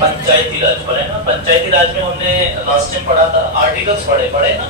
पंचायती राज पढ़े ना। पंचायती राज में हमने लास्ट टाइम पढ़ा था, आर्टिकल्स पढ़े ना।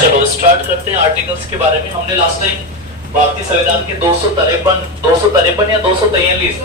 चलो स्टार्ट करते हैं आर्टिकल्स के बारे में। हमने लास्ट टाइम भारतीय संविधान के 253 या 243।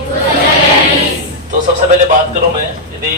तो सबसे पहले बात करूं मैं, यदि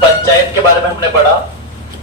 पंचायत के बारे में हमने पढ़ा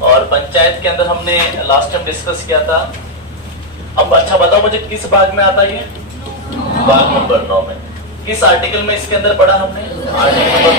और पंचायत के अंदर हमने लास्ट टाइम डिस्कस किया था। अब अच्छा बताओ मुझे किस भाग में आता है ये? भाग नंबर 9 में। किस आर्टिकल में इसके अंदर पढ़ा हमने? आर्टिकल नंबर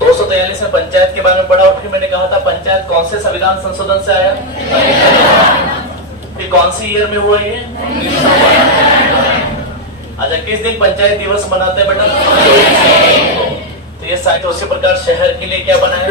243 में पंचायत के बारे में पढ़ा। और फिर मैंने कहा था पंचायत कौन से संविधान संशोधन से आया? फिर कौन सी ईयर में हुआ ये? 1952। अच्छा, किस दिन पंचायत दिवस मनाते हैं बेटा? तो ये साइट उसी प्रकार शहर के लिए क्या बना है?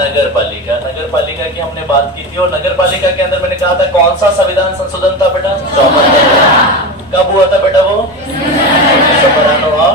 नगर पालिका। नगर पालिका की हमने बात की थी और नगर पालिका के अंदर मैंने कहा था कौन सा संविधान संशोधन था बेटा? 54। कब हुआ था बेटा वो? 1992।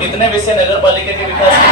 कितने विषय नगर पालिका के विकास के?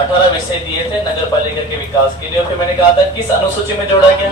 18 विषय दिए थे नगर पालिका के विकास के लिए। और फिर मैंने कहा था किस अनुसूची में जोड़ा गया?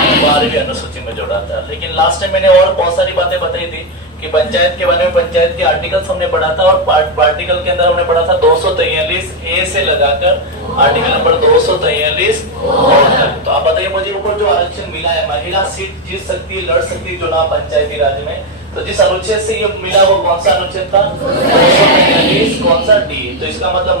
12वीं अनुसूची में जोड़ा था। लेकिन लास्ट टाइम मैंने और बहुत सारी बातें बताई थी कि पंचायत के बारे में, पंचायत के आर्टिकल्स हमने पढ़ा था और आर्टिकल के अंदर हमने पढ़ा था 243 ए से लगाकर आर्टिकल नंबर 243 तक। तो आप बताइए मुझे ऊपर जो आरक्षण मिला है, महिला सीट जीत सकती है, लड़ सकती है चुनाव पंचायती राज में, तो जिस अनुच्छेद से ये मिला वो कौन सा अनुच्छेद था? 243 कौन सा? डी। तो इसका मतलब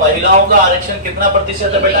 महिलाओं का आरक्षण कितना प्रतिशत है बेटा?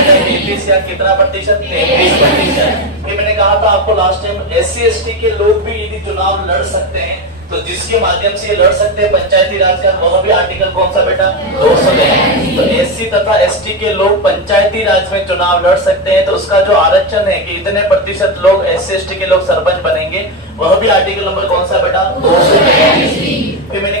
33 या कितना प्रतिशत? 33%। फिर मैंने कहा था आपको लास्ट टाइम SC/ST के लोग भी यदि चुनाव लड़ सकते हैं, तो जिसके माध्यम से ये लड़ सकते हैं पंचायती राज का, वह भी आर्टिकल कौन सा बेटा? 243। तो SC तथा ST के लोग पंचायती राज में चुनाव लड़ सकते हैं, तो उसका जो आरक्षण है कि इतने प्रतिशत लोग SC/ST के लोग सरपंच बनेंगे, वह भी आर्टिकल नंबर कौन सा बेटा? 243। फिर मैंने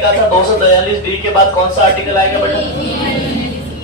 कहा था 243 डी के बाद कौन सा आर्टिकल आएगा बेटा?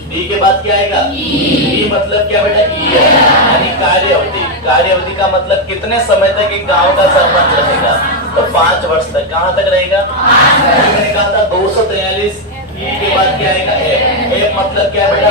डी के बाद क्या आएगा? ई मतलब क्या बेटा? यानी कार्यावधि। कार्यावधि का मतलब कितने समय तक एक गांव का सरपंच रहेगा? तो 5 वर्ष तक। कहां तक रहेगा? मैंने कहा था 243 ई के बाद क्या आएगा? ए मतलब क्या बेटा?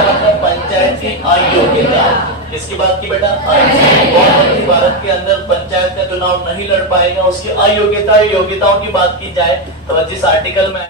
मतलब पंचायत की अयोग्यता। इसकी बात की बेटा? भारत के अंदर पंचायत का चुनाव नहीं लड़ पाएगा, उसकी अयोग्यता, योग्यताओं की बात की जाए तो जिस आर्टिकल में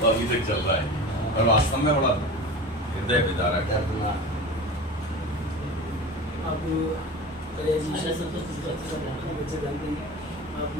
तो अभी तक चल रहा है और वास्तव में बड़ा हृदय विदारक है। आप बच्चे जानते हैं, आप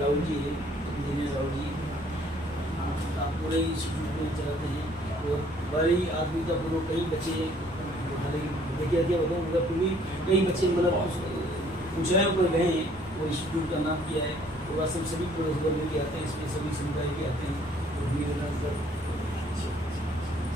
राहुल जी, इंजीनियर राहुल जी, आप पूरे इंस्टीट्यूट में चलाते हैं और बड़ी आत्मीयतापूर्वक कई बच्चे, हालांकि क्या बताऊँ, मतलब पूरी कई बच्चे मतलब ऊंचाइयों पर गए हैं और इंस्टीट्यूट का नाम किया है। और सब सभी पूरे वर्ग के आते हैं, इसमें सभी समुदाय के आते हैं।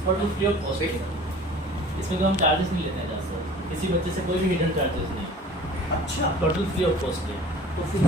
फ्री ऑफ कॉस्ट, इसमें तो हम चार्जेस नहीं लेते हैं ज़्यादा, किसी बच्चे से कोई भी हिडन चार्जेस नहीं। अच्छा, टोटल फ्री ऑफ कॉस्ट है। तो फिर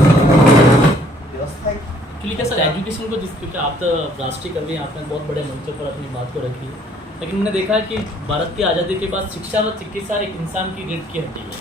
व्यवस्था एक्चुअली क्या सर, एजुकेशन को क्योंकि आप तो राष्ट्रीय कवि हैं, आपने बहुत बड़े मंचों पर अपनी बात को रखी है, लेकिन मैंने देखा है कि भारत की आज़ादी के बाद शिक्षा व चिकित्सा एक इंसान की रीढ़ की हड्डी है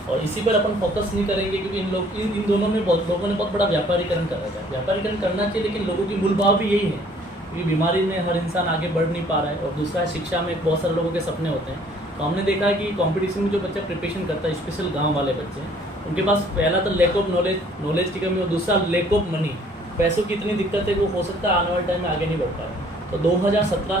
और इसी पर अपन फोकस नहीं करेंगे क्योंकि इन दोनों में बहुत लोगों ने बहुत बड़ा व्यापारीकरण कर रखा है। व्यापारीकरण करना चाहिए, लेकिन लोगों की मूल भाव भी यही है क्योंकि बीमारी में हर इंसान आगे बढ़ नहीं पा रहा है और दूसरा है शिक्षा में बहुत सारे लोगों के सपने होते हैं। तो हमने देखा है कि कंपटीशन में जो बच्चा प्रिपरेशन करता है, स्पेशल गांव वाले बच्चे, उनके पास पहला तो लैक ऑफ नॉलेज की कमी और दूसरा लैक ऑफ मनी, पैसों की इतनी दिक्कत है वो हो सकता है आने वाले टाइम में आगे नहीं बढ़ पाए। तो 2017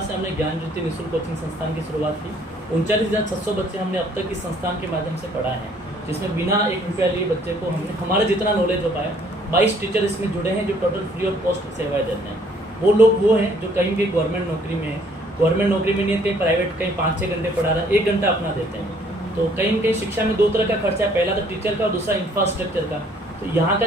से हमने ज्ञान ज्योति निःशुल्क कोचिंग संस्थान की शुरुआत की। 39,600 बच्चे हमने अब तक इस संस्थान के माध्यम से पढ़ाए हैं, जिसमें बिना 1 रुपया लिए बच्चे को हमने हमारे जितना नॉलेज हो पाया। 22 टीचर इसमें जुड़े हैं जो टोटल फ्री ऑफ कॉस्ट सेवाएं देते हैं। वो लोग वो हैं जो कहीं भी गवर्नमेंट नौकरी में है, गवर्नमेंट नौकरी में नहीं, कहीं प्राइवेट कहीं 5-6 घंटे पढ़ा रहा है, 1 घंटा अपना देते हैं। तो कहीं शिक्षा में 2 तरह का खर्चा है, पहला तो टीचर का और दूसरा इंफ्रास्ट्रक्चर का। तो यहाँ का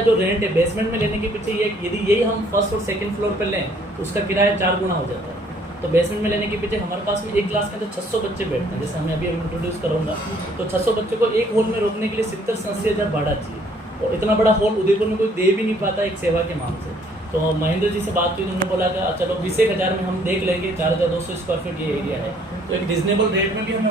जो रेंट है बेसमेंट में लेने के पीछे ये, यदि यही हम फर्स्ट और सेकंड फ्लोर पर लें तो उसका किराया 4 गुना हो जाता है। तो बेसमेंट में लेने के पीछे हमारे पास में एक क्लास के अंदर 600 बच्चे बैठते हैं, जैसे हमें अभी इंट्रोड्यूस करूँगा। तो 600 बच्चों को एक हॉल में रोकने के लिए 70-80 हज़ार भाड़ा चाहिए और इतना बड़ा हॉल उदयपुर में कोई दे भी नहीं पाता एक सेवा के मांग से। तो महेंद्र जी से बात हुई, उन्होंने बोला कि चलो 20,000 में हम देख लेंगे, 4,200 स्क्वायर फीट ये एरिया है, तो एक रिजनेबल रेट में भी हमें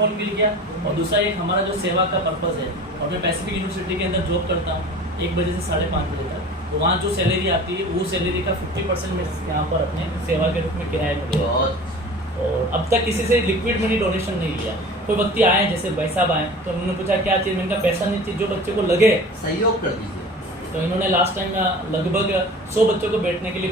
हॉल मिल गया। और दूसरा एक हमारा जो सेवा का पर्पज़ है, और मैं पैसिफिक यूनिवर्सिटी के अंदर जॉब करता हूँ 1 बजे से 5:30 बजे तक, तो वहाँ जो सैलरी आती है वो सैलरी का 50% में यहाँ पर अपने सेवा के रूप में किराए पर दिया। और अब तक किसी से लिक्विड मनी डोनेशन नहीं लिया। कोई व्यक्ति आए जैसे भाई साहब आए तो उन्होंने पूछा क्या चाहिए, मैंने कहा पैसा नहीं चाहिए, जो बच्चे को लगे सहयोग कर दीजिए। तो इन्होंने लास्ट टाइम लगभग 100 बच्चों को बैठने के लिए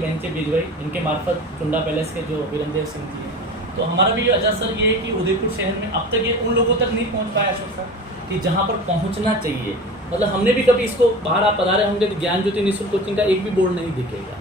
बेंचें भिजवाई, इनके मार्फत टुंडा पैलेस के जो वीरेंद्र सिंह जी हैं। तो हमारा भी अजय सर ये है कि उदयपुर शहर में अब तक ये उन लोगों तक नहीं पहुंच पाया अशोक सर कि जहाँ पर पहुंचना चाहिए। मतलब हमने भी कभी इसको बाहर आप पधारे होंगे तो ज्ञान ज्योति निःशुल्क कोचिंग का एक भी बोर्ड नहीं दिखेगा,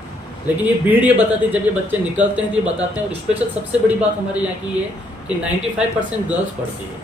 लेकिन ये भीड़ ये बताती है जब ये बच्चे निकलते हैं तो ये बताते हैं। और स्पेशल सबसे बड़ी बात हमारे यहाँ की ये कि 95% गर्ल्स पढ़ती है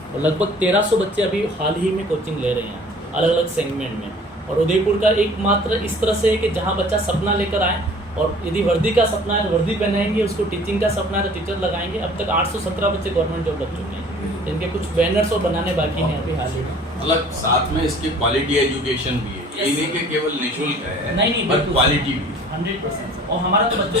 और लगभग 1300 बच्चे अभी हाल ही में कोचिंग ले रहे हैं अलग अलग सेगमेंट में। और उदयपुर का एकमात्र इस तरह से है कि जहाँ बच्चा सपना लेकर आए और यदि वर्दी का सपना है तो वर्दी पहनाएंगे, उसको टीचिंग का सपना है तो टीचर लगाएंगे। अब तक 817 बच्चे गवर्नमेंट जॉब लग चुके हैं, इनके कुछ बैनर्स और बनाने बाकी हैं अभी हाल ही में। मतलब साथ में इसकी क्वालिटी एजुकेशन भी है, ये नहीं कि केवल निःशुल्क है, नहीं, पर बिल्कुल। क्वालिटी भी 100%। और हमारा तो बच्चों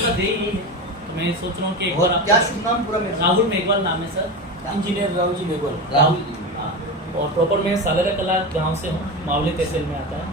का ध्येय यही है, तो मैं सोच रहा हूँ कि एक और बार क्या आप शुभ नाम पूरा मेरा? राहुल मेघवाल नाम है सर, इंजीनियर राहुल जी मेघवाल। राहुल। हाँ, और प्रॉपर मैं सालेरा कला गांव से हूँ, मावली तहसील में आता है।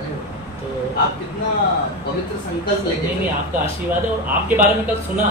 अरे तो आप कितना पवित्र संकल्प लेके नहीं, आपका आशीर्वाद है। और आपके बारे में कल सुना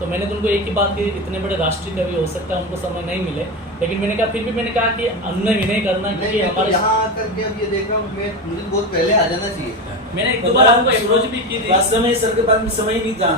तो मैंने तुमको एक ही बात की, इतने बड़े राष्ट्रीय कवि हो सकता है उनको समय नहीं मिले, लेकिन मैंने कहा फिर भी मैंने कहा कि अनुनय विनय करना, क्योंकि नहीं, मैं तो हमारे यहाँ आकर के अब ये देख रहा हूँ, मुझे बहुत पहले आ जाना चाहिए। मैंने एक दो बार आपको अप्रोच भी की थी। वास्तव में सर के पास में समय ही नहीं था,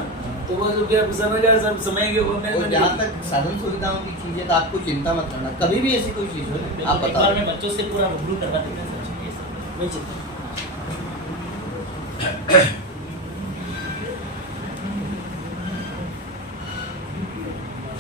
तो वो जो क्या समय का सब समय के वो और मैंने जहाँ तक साधन सुविधाओं की चीजें तो आपको चिंता मत करना, कभी भी ऐसी कोई चीज हो आप एक बार बताओ। मैं बच्चों से पूरा रूबरू करवा देते हैं सर, ये सब। नहीं चिंता।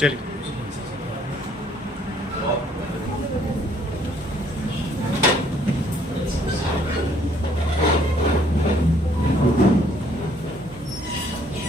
चलिए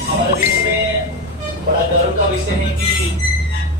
हमारे बीच में बड़ा गर्व का विषय है कि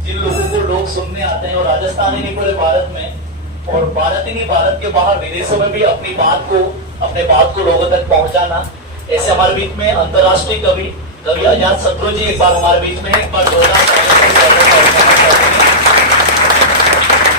जिन लोगों को लोग सुनने आते हैं और राजस्थान ही नहीं पूरे भारत में और भारत ही नहीं भारत के बाहर विदेशों में भी अपनी बात को लोगों तक पहुंचाना, ऐसे हमारे बीच में अंतर्राष्ट्रीय कवि आजाद शत्रु जी एक बार हमारे बीच में है। एक बार जोरदार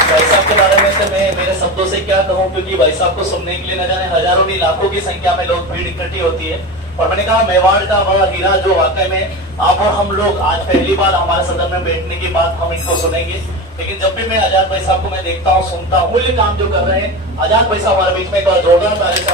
भाई साहब के बारे में से मैं मेरे शब्दों से क्या कहूँ, क्योंकि भाई साहब को सुनने के लिए न जाने हजारों नहीं लाखों की संख्या में लोग भीड़ इकट्ठी होती है। और मैंने कहा मेवाड़ का बड़ा हीरा जो वाकई में आप और हम लोग आज पहली बार हमारे सदन में बैठने की बात हम इनको सुनेंगे, लेकिन जब भी मैं आजाद भाई साहब को मैं देखता हूँ सुनता हूँ, मूल्य काम जो कर रहे हैं आजाद भाई साहब हमारे बीच में एक बार जोरदार ताली से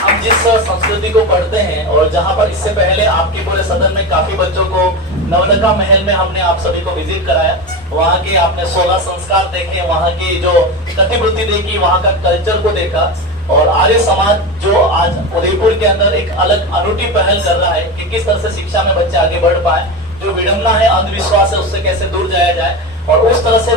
हम जिस संस्कृति को पढ़ते हैं और जहाँ पर इससे पहले आपके पूरे सदन में काफी बच्चों को नवलखा महल में हमने आप सभी को विजिट कराया, वहाँ के आपने 16 संस्कार देखे, वहाँ की जो गतिविधि देखी, वहाँ का कल्चर को देखा। और आर्य समाज जो आज उदयपुर के अंदर एक अलग अनूठी पहल कर रहा है कि किस तरह से शिक्षा में बच्चे आगे बढ़ पाए, जो विडंबना है अंधविश्वास है उससे कैसे दूर जाया जाए और उस तरह से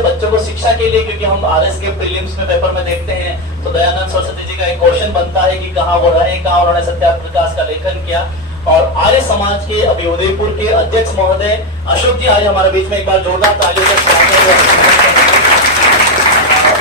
बच्चों को शिक्षा के लिए, क्योंकि हम आरएस के प्रीलिम्स में पेपर में देखते हैं तो दयानंद सरस्वती जी का एक क्वेश्चन बनता है कि कहाँ वो रहे, कहाँ उन्होंने सत्याग्रह प्रकाश का लेखन किया। और आर्य समाज के अभी उदयपुर के अध्यक्ष महोदय अशोक जी आज हमारे बीच में एक बार जोरदार तालियों से स्वागत है।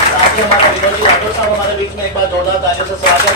साथ ही हमारे विनोद जी राठौर साहब हमारे बीच में एक बार जोरदार तालियों से स्वागत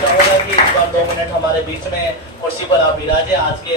चाहूंगा कि एक बार 2 मिनट हमारे बीच में कुर्सी पर आप विराजे, आज के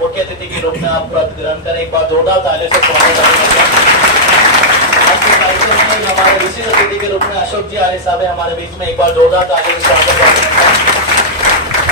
मुख्य अतिथि के रूप में आप पद ग्रहण करें। एक बार जोरदार तालियों से स्वागत है। आज के कार्यक्रम में हमारे विशिष्ट अतिथि के रूप में अशोक जी आर्य साहब है हमारे बीच में, एक बार जोरदार तालियों से स्वागत है।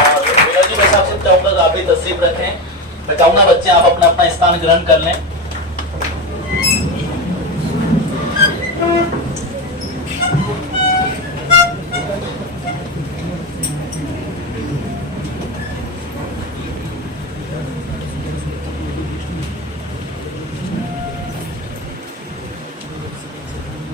और विनोद जी मैं सबसे चाहूंगा आप भी तशरीफ रखें। मैं चाहूंगा बच्चे आप अपना अपना स्थान ग्रहण कर लें।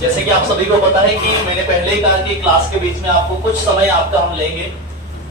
जैसे कि आप सभी को पता है कि मैंने पहले ही कहा कि क्लास के बीच में आपको कुछ समय आपका हम लेंगे।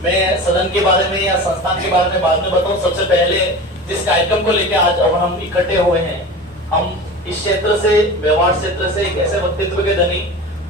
मैं सदन के बारे में या संस्थान के बारे में बाद में बताऊं। सबसे पहले जिस कार्यक्रम को लेकर आज और हम इकट्ठे हुए हैं, हम इस क्षेत्र से, मेवाड़ क्षेत्र से एक ऐसे व्यक्तित्व के धनी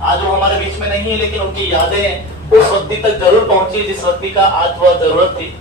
आज वो हमारे बीच में नहीं है, लेकिन उनकी यादें उस व्यक्ति तक जरूर पहुंची जिस व्यक्ति का आज वह जरूरत थी।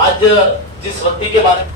आज जिस व्यक्ति के बारे में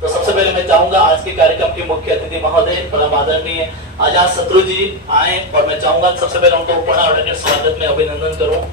तो सबसे पहले चाहूंगा आज के कार्यक्रम के मुख्य अतिथि महोदय परम आदरणीय आजाद शत्रु जी आए और मैं चाहूंगा सबसे पहले उनको ऊपर आकर स्वागत में अभिनंदन करूं।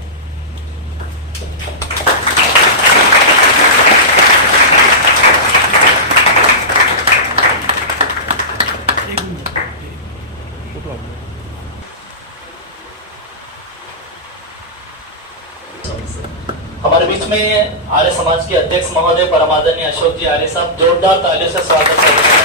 हमारे बीच में आर्य समाज के अध्यक्ष महोदय परम आदरणीय अशोक जी आर्य साहब, जोरदार तालियों से स्वागत करते हैं।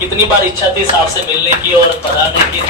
कितनी बार इच्छा थी साहब से मिलने की और पधारने की,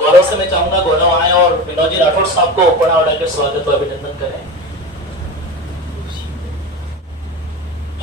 गौरव से मैं चाहूंगा गौरव आए और विनोद जी राठौड़ साहब को ऊपर उठाकर स्वागत और अभिनंदन करें।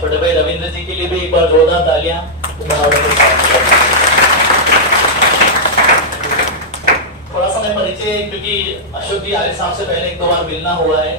छोटे भाई रविंद्र जी के लिए भी एक बार जोरदार तालियां। थोड़ा सा मैं परिचय, क्योंकि अशोक जी आर्य साहब से पहले एक दो बार मिलना हुआ है।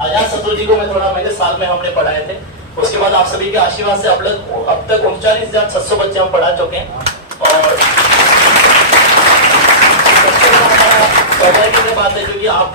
आजाद शत्रु जी को मैं थोड़ा मेरे साथ में हमने पढ़ाए थे, उसके बाद आप सभी के आशीर्वाद से अब तक 39,600 बच्चे हम पढ़ा चुके हैं। और सौभाग्य की बात है क्योंकि आप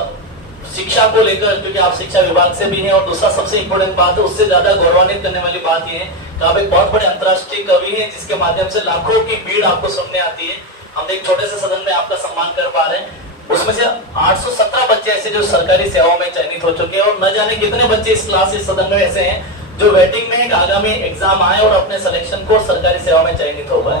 शिक्षा को लेकर, क्योंकि आप शिक्षा विभाग से भी हैं, और दूसरा सबसे इम्पोर्टेंट बात है, उससे ज्यादा गौरवान्वित करने वाली बात यह है कि आप एक बहुत बड़े अंतर्राष्ट्रीय कवि हैं जिसके माध्यम से लाखों की भीड़ आपको सुनने आती है। हम एक छोटे से सदन में आपका सम्मान कर पा रहे हैं, उसमें से 817 बच्चे ऐसे जो सरकारी सेवाओं में चयनित हो चुके हैं, और न जाने कितने बच्चे इस क्लास इस सदन में ऐसे हैं जो वेटिंग में आगामी एग्जाम आए और अपने सिलेक्शन को सरकारी सेवा में चयनित हो गए।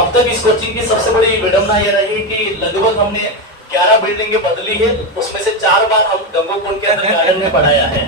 अब तक इस कोचिंग की सबसे बड़ी विडंबना यह रही कि लगभग हमने 11 बिल्डिंगें बदली है, उसमें से 4 बार हम गंगोकुंड के अंदर गार्डन में पढ़ाया है।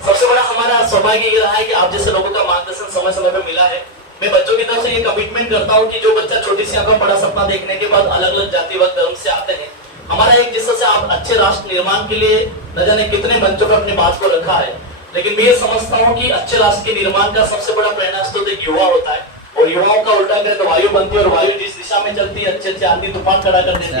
सबसे बड़ा हमारा सौभाग्य ये रहा है कि आप जैसे लोगों का मार्गदर्शन समय समय पर मिला है। मैं बच्चों की तरफ से ये कमिटमेंट करता हूँ कि जो बच्चा छोटी सी आंखों बड़ा सपना देखने के बाद अलग अलग जाति व धर्म से आते हैं, हमारा एक जिससे आप अच्छे राष्ट्र निर्माण के लिए न जाने कितने मंचों पर अपनी बात को रखा है, लेकिन मैं ये समझता हूँ कि अच्छे राष्ट्र के निर्माण का सबसे बड़ा प्रेरणा स्रोत एक युवा होता है, और युवाओं का उल्टा करें तो वायु बनती है, और वायु जिस दिशा में चलती है अच्छे अच्छे आंधी तूफान खड़ा कर देती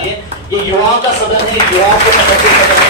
है। ये युवाओं का सदन है, युवाओं को समर्पित सदन है।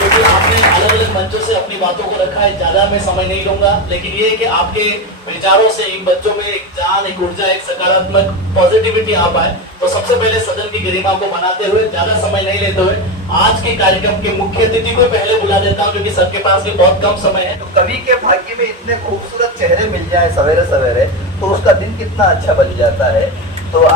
क्योंकि आपने अलग अलग मंचों से अपनी बातों को रखा है, ज्यादा मैं समय नहीं लूंगा, लेकिन ये कि आपके विचारों से इन बच्चों में एक जान, एक ऊर्जा, एक सकारात्मक पॉजिटिविटी आ पाए। तो सबसे पहले सदन की गरिमा को बनाते हुए, ज्यादा समय नहीं लेते हुए, आज के कार्यक्रम के मुख्य अतिथि को पहले बुला देता हूँ, क्योंकि सबके पास भी बहुत कम समय है। तो कवि के भाग्य में इतने खूबसूरत चेहरे मिल जाए सवेरे सवेरे, तो उसका दिन कितना अच्छा बन जाता है। तो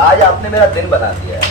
आज आपने मेरा दिन बना दिया है।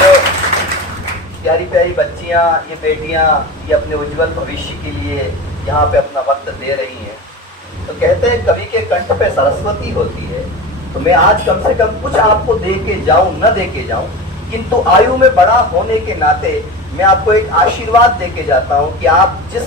तो प्यारी प्यारी बच्चियां, ये बेटियां, ये अपने उज्जवल भविष्य के लिए यहाँ पे अपना वक्त दे रही हैं। तो कहते हैं कवि के कंठ पे सरस्वती होती है। तो मैं आज कम से कम कुछ आपको दे के जाऊं, न दे के जाऊं, किंतु आयु में बड़ा होने के नाते मैं आपको एक आशीर्वाद दे के जाता हूं कि आप जिस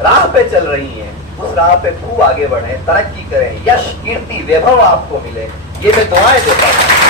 राह पे चल रही हैं उस राह पे खूब आगे बढ़ें, तरक्की करें, यश, कीर्ति, वैभव आपको मिले, ये मैं दुआएं देता हूं।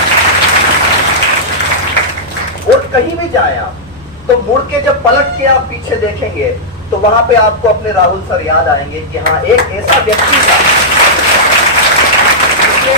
और कहीं भी जाएं आप, तो मुड़ के जब पलट के आप पीछे देखेंगे तो वहां पे आपको अपने राहुल सर याद आएंगे कि हाँ, एक ऐसा व्यक्ति था जिसने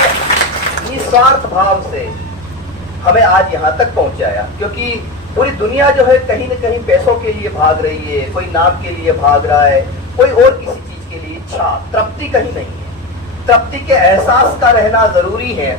निस्वार्थ भाव से हमें आज यहाँ तक पहुंचाया। क्योंकि पूरी दुनिया जो है कहीं न कहीं पैसों के लिए भाग रही है, कोई नाम के लिए भाग रहा है, कोई और किसी चीज के लिए, इच्छा, तृप्ति कहीं नहीं है। तृप्ति के एहसास का रहना जरूरी है,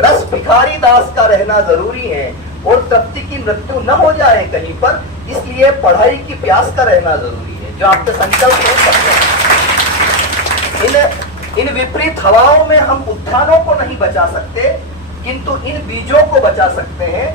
रस भिखारी दास का रहना जरूरी है, और तृप्ति की मृत्यु न हो जाए कहीं पर, इसलिए पढ़ाई की प्यास का रहना जरूरी है, जो आपके संकल्प हो सकते हैं। इन विपरीत हवाओं में हम उद्यानों को नहीं बचा सकते, किंतु इन बीजों को बचा सकते हैं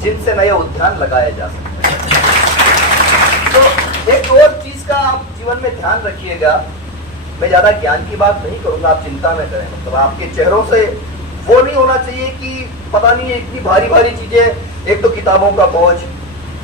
जिनसे नए उद्यान लगाए जा सकते हैं। तो एक और चीज का आप जीवन में ध्यान रखिएगा, मैं ज्यादा ज्ञान की बात नहीं करूंगा, आप चिंता न करें। मतलब आपके चेहरों से वो नहीं होना चाहिए कि पता नहीं है इतनी भारी भारी चीजें, एक तो किताबों का बोझ,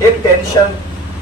एक टेंशन,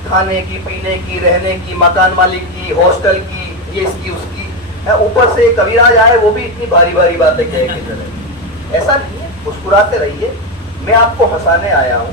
खाने की, पीने की, रहने की, मकान मालिक की, हॉस्टल की, ये इसकी उसकी, ऊपर से कविराज आए वो भी इतनी भारी भारी बातें कहे के चले। ऐसा नहीं है, मुस्कुराते रहिए। मैं आपको हंसाने आया हूँ,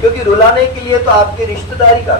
क्योंकि रुलाने के लिए तो आपकी रिश्तेदारी का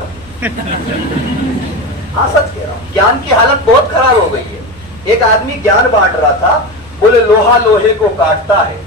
हाँ, सच कह रहा हूँ। ज्ञान की हालत बहुत खराब हो गई है। एक आदमी ज्ञान बांट रहा था, बोले लोहा लोहे को काटता है,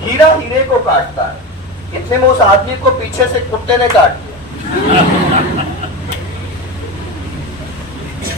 हीरा हीरे को काटता है। इतने में उस आदमी को पीछे से कुत्ते ने काट दिया।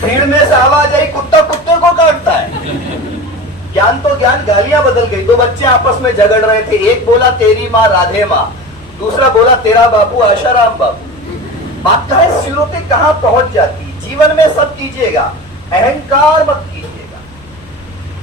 भीड़ में से आवाज आई, कुत्ता कुत्ते को काटता है। ज्ञान तो ज्ञान, गालियां बदल गई। दो बच्चे आपस में झगड़ रहे थे, एक बोला तेरी माँ राधे माँ, दूसरा बोला तेरा बापू आशाराम बापू। बात का है श्रुति कहां पहुंच जाती है। जीवन में सब कीजिएगा, अहंकार मत कीजिएगा।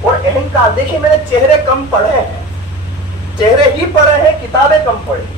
और अहंकार, देखिए मैंने चेहरे कम पढ़े हैं, चेहरे ही पढ़े हैं, किताबें कम पढ़ी,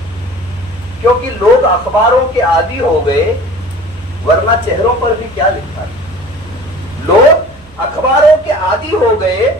क्योंकि लोग अखबारों के आदी हो गए, वरना चेहरों पर भी क्या लिखा है। लोग अखबारों के आदी हो गए,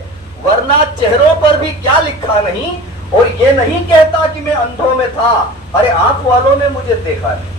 वरना चेहरों पर भी क्या लिखा नहीं। और ये नहीं कहता कि मैं अंधों में था, अरे आंख वालों ने मुझे देखा नहीं।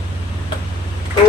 तो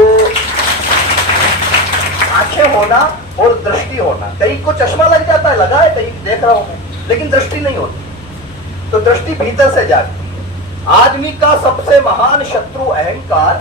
आंखें होना और दृष्टि होना, कहीं को चश्मा लग जाता है, लगा है, कहीं देख रहा हूं मैं, लेकिन दृष्टि नहीं होती। तो दृष्टि भीतर से जाती है। आदमी का सबसे महान शत्रु अहंकार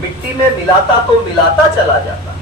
मिट्टी में मिलाता तो मिलाता चला जाता,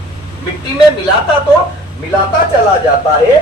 मिट्टी में मिलाता तो मिलाता चला जाता है।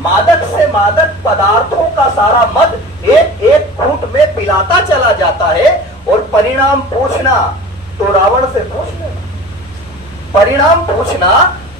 मादक से मादक पदार्थों का सारा मद एक एक घूंट में पिलाता चला जाता है। और परिणाम पूछना तो रावण से पूछ लेना, परिणाम पूछना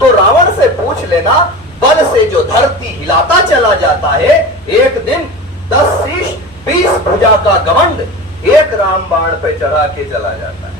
तो रावण से पूछ लेना। बल से जो धरती हिलाता चला जाता है, एक दिन 10 शीश 20 भुजा का घमंड एक रामबाण पे चढ़ा के चला जाता है।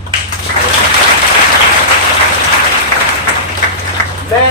मैं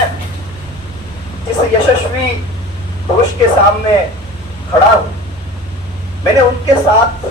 जिस यशस्वी पुरुष के सामने खड़ा हूं, मैंने उनके साथ,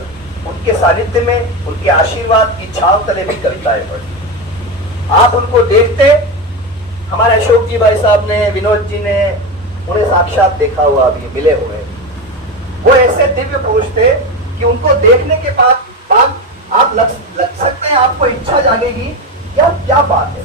उनके सानिध्य में, उनके आशीर्वाद की छाव तले भी कविताएं पढ़ी। आप उनको देखते, हमारे अशोक जी भाई साहब ने, विनोद जी ने उन्हें साक्षात देखा हुआ, अभी मिले हुए। वो ऐसे दिव्य पुरुष थे कि उनको देखने के बाद आप लग सकते हैं, आपको इच्छा जागेगी क्या बात है।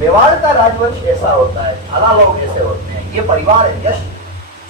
मेवाड़ का राजवंश ऐसा होता है, झाला लोग ऐसे होते हैं, ये परिवार है। यश,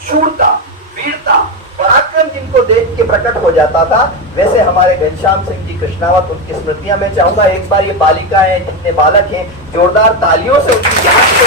शूरता, वीरता, पराक्रम जिनको देख के प्रकट हो जाता था, वैसे हमारे घनश्याम सिंह जी कृष्णावत, उनकी स्मृतियां मैं चाहूंगा एक बार, ये बालिकाएं जितने बालक हैं, जोरदार तालियों से उनकी याद को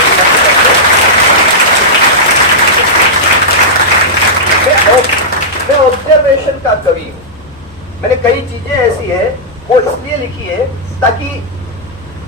मैं ऑब्जर्वेशन का कवि हूं। मैंने कई चीजें ऐसी है वो इसलिए लिखी है ताकि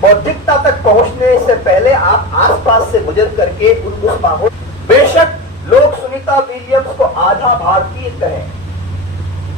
बौद्धिकता तक पहुंचने से पहले आप आसपास से गुजर करके उस माहौल। बेशक लोग सुनीता विलियम्स को आधा भारतीय कहें,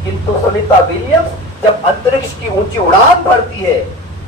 किंतु सुनीता विलियम्स जब अंतरिक्ष की ऊंची उड़ान भरती है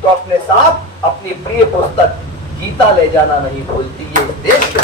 तो अपने साथ अपनी प्रिय पुस्तक गीता ले जाना नहीं भूलती। ये देश के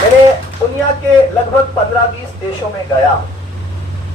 मैंने दुनिया के लगभग 15-20 देशों में गया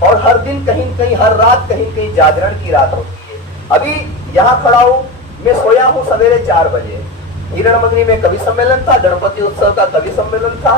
और हर दिन कहीं कहीं, हर रात कहीं कहीं जागरण की रात होती है। अभी यहाँ खड़ा हूं, मैं सोया हूं सवेरे 4 बजे। हिरणमंगनी में कवि सम्मेलन था, गणपति उत्सव का कवि सम्मेलन था।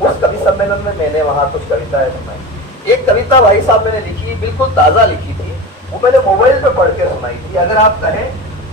उस कवि सम्मेलन में मैंने वहां कुछ कविताएं सुनाई। एक कविता भाई साहब मैंने लिखी, बिल्कुल ताजा लिखी थी, वो मैंने मोबाइल पे पढ़ के सुनाई थी। अगर आप कहें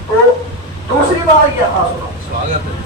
तो दूसरी बार यहाँ सुनाऊं, स्वागत है।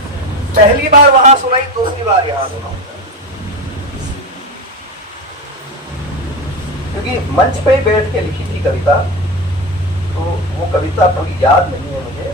पहली बार वहां सुनाई, दूसरी बार यहाँ सुनाऊं, क्योंकि मंच पे ही बैठ के लिखी थी कविता, तो वो कविता पूरी याद नहीं है मुझे।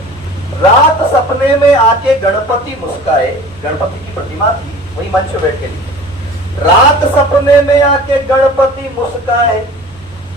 रात सपने में आके गणपति मुस्काए, गणपति की प्रतिमा थी, वही मंच पे बैठ के लिखी। रात सपने में आके गणपति मुस्काए,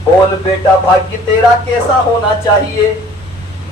बोल बेटा भाग्य तेरा कैसा होना चाहिए।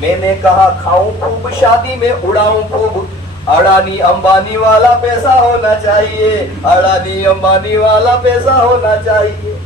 मैंने कहा खाऊं खूब, शादी में उड़ाऊं खूब, अडानी अंबानी वाला पैसा होना चाहिए, अडानी अंबानी वाला पैसा होना चाहिए।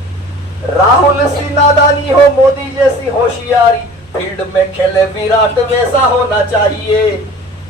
राहुल सी नादानी हो, मोदी जैसी होशियारी, फील्ड में खेले विराट वैसा होना चाहिए,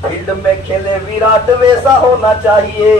फील्ड में खेले विराट वैसा होना चाहिए।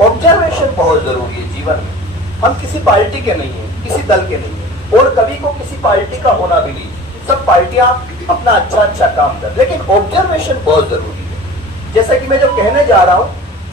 ऑब्जर्वेशन बहुत जरूरी है जीवन में। हम किसी पार्टी के नहीं है, किसी दल के नहीं है, और कभी को किसी पार्टी का होना भी नहीं। सब पार्टियां अपना अच्छा काम कर, लेकिन ऑब्जर्वेशन बहुत जरूरी है। जैसे कि मैं जो कहने जा रहा हूँ,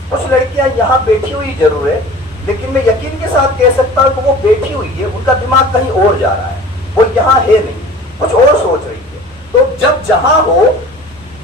कुछ लड़कियां यहाँ बैठी हुई जरूर है, लेकिन मैं यकीन के साथ कह सकता हूँ कि वो बैठी हुई है, उनका दिमाग कहीं और जा रहा है, वो यहाँ है नहीं, कुछ और सोच रही है। तो जब जहां हो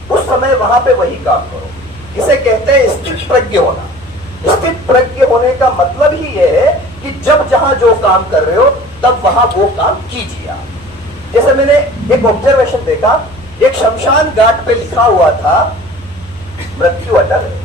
उस समय वहां पे वही काम करो। इसे कहते हैं स्थित प्रज्ञ होना। स्थित प्रज्ञ होने का मतलब ही यह है कि जब जहां जो काम कर रहे हो तब वहां वो काम कीजिए आप। जैसे मैंने एक ऑब्जर्वेशन देखा, एक शमशान घाट पे लिखा हुआ था मृत्यु अटल है,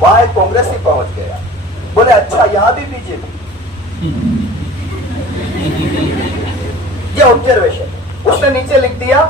वहां एक कांग्रेस ही पहुंच गया, बोले अच्छा यहाँ भी बीजेपी। ये ऑब्जर्वेशन है। उसने नीचे लिख दिया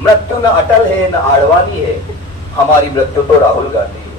मृत्यु न अटल है न आडवाणी है, हमारी मृत्यु तो राहुल गांधी है।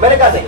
मैंने कहा नहीं,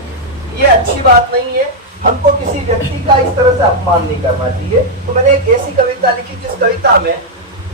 ये अच्छी बात नहीं है, हमको किसी व्यक्ति का इस तरह से अपमान नहीं करना चाहिए। तो मैंने एक ऐसी कविता लिखी जिस कविता में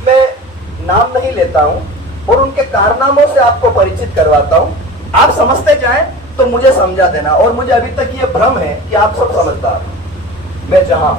मैं नाम नहीं लेता हूं और उनके कारनामों से आपको परिचित करवाता हूं। आप समझते जाएं तो मुझे समझा देना। और मुझे अभी तक ये भ्रम है कि आप सब समझदार हैं, मैं जहां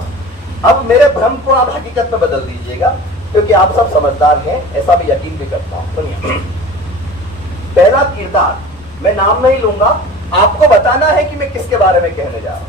अब मेरे भ्रम को आप हकीकत में बदल दीजिएगा, क्योंकि आप सब समझदार हैं, ऐसा भी यकीन भी करता हूं। सुनिए, पहला किरदार, मैं नाम नहीं लूंगा, आपको बताना है कि मैं किसके बारे में कहने जा रहा हूं।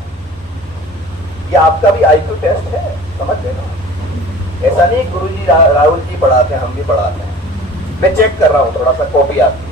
ये आपका भी आईक्यू टेस्ट है, समझ लेना। ऐसा नहीं गुरुजी राहुल जी पढ़ाते हैं, हम भी पढ़ाते हैं। मैं चेक कर रहा हूं, थोड़ा सा कॉपी आती है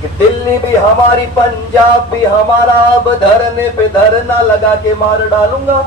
कि दिल्ली भी हमारी, पंजाब भी हमारा, अब धरने पे धरना लगा के मार डालूंगा।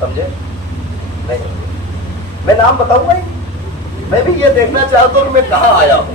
समझे नहीं समझे? मैं नाम बताऊंगा ही, मैं भी ये देखना चाहता हूं कि मैं कहां आया हूं।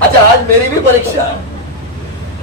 अच्छा, आज मेरी भी परीक्षा है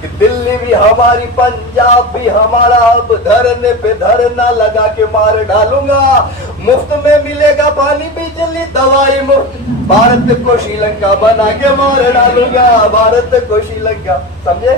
कि दिल्ली भी हमारी, पंजाब भी हमारा, अब धरने पे धरना लगा के मार डालूंगा। मुफ्त में मिलेगा पानी, बिजली, दवाई मुफ्त, भारत को श्रीलंका बना के मार डालूंगा, भारत को श्रीलंका। समझे?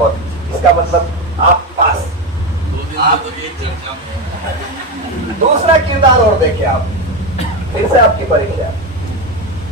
और इसका मतलब आप पास। दूसरा किरदार और देखिए आप, फिर से आपकी परीक्षा।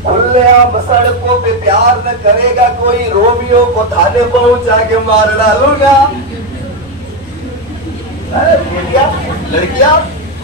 खुलेआम सड़कों पे प्यार न करेगा कोई, रोमियो को थाने पहुंचा के मार डालूंगा। लड़कियां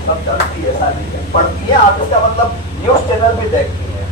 सब जानती है, शादी है, पढ़ती है, आप इसका मतलब न्यूज चैनल भी देखती हैं।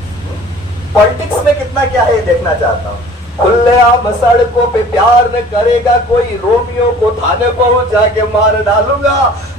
पॉलिटिक्स में कितना क्या है ये देखना चाहता हूँ। खुलेआम सड़कों पे प्यार न करेगा कोई, रोमियो को थाने पहुंचा के मार डालूंगा।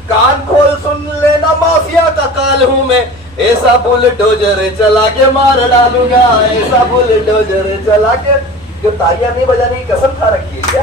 कान खोल सुन लेना, माफिया का काल हूं मैं, ऐसा बुलडोजर चला के मार डालूंगा, ऐसा बुलडोजर चला के। जो तालियां नहीं बजाने की कसम खा रखी है क्या?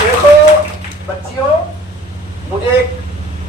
देखो बच्चियों, मुझे एक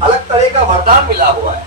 अलग तरह का वरदान मिला हुआ है।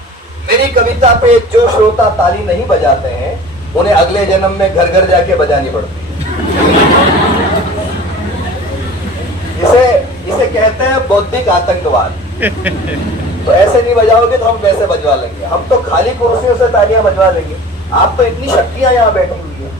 मेरी कविता पे जो श्रोता ताली नहीं बजाते हैं, उन्हें अगले जन्म में घर घर जाके बजानी पड़ती है। इसे कहते हैं बौद्धिक आतंकवाद। तो ऐसे नहीं बजाओगे तो हम वैसे बजवा लेंगे। हम तो खाली कुर्सियों से तालियां बजवा लेंगे, आप तो इतनी शक्तियां यहाँ बैठी हुई है।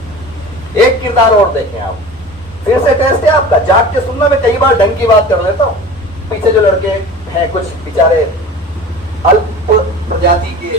एक किरदार और देखें आप, फिर से टेस्ट है आपका, जाग के सुनना। मैं कई बार ढंग की बात कर लेता हूँ। पीछे जो लड़के हैं कुछ बेचारे अल्प प्रजाति के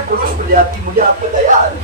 पुरुष प्रजाति, मुझे आप पे दया आ रही।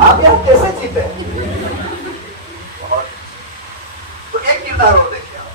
आप यहाँ कैसे जीते हैं? तो एक किरदार और देखिए आप,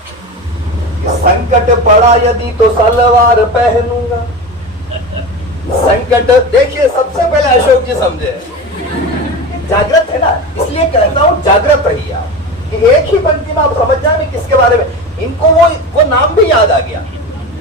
संकट पड़ा यदि तो सलवार पहनूंगा। संकट देखिए, सबसे पहले अशोक जी समझे, जागृत है ना, इसलिए कहता हूं जागृत रहिए आप, कि एक ही पंक्ति में आप समझ जाए किसके बारे में। इनको वो नाम भी याद आ गया।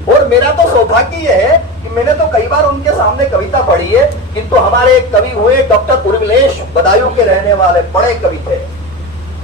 और मेरा तो सौभाग्य ये है कि मैंने तो कई बार उनके सामने कविता पढ़ी है। किंतु हमारे एक कवि हुए डॉक्टर उर्मिलेश, बदायूं के रहने वाले बड़े कवि थे।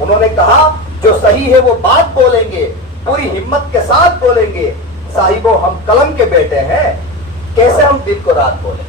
उन्होंने कहा, जो सही है वो बात बोलेंगे, पूरी हिम्मत के साथ बोलेंगे। साहिबो हम कलम के बेटे हैं, कैसे हम दिन को रात बोले।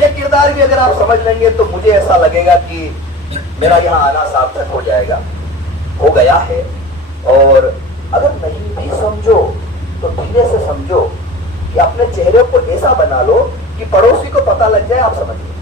ये किरदार भी अगर आप समझ लेंगे तो मुझे ऐसा लगेगा कि मेरा यहाँ आना सार्थक हो जाएगा, हो गया है। और अगर नहीं भी समझो तो धीरे से समझो कि अपने चेहरे को ऐसा बना लो कि पड़ोसी को पता लग जाए आप समझ लो।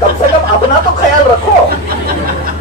कम से कम अपना तो ख्याल रखो,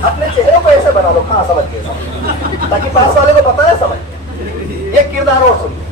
अपने चेहरे को ऐसे बना लो, हाँ समझ गए, ताकि पास वाले को पता है समझ गए। ये किरदार और सुनिए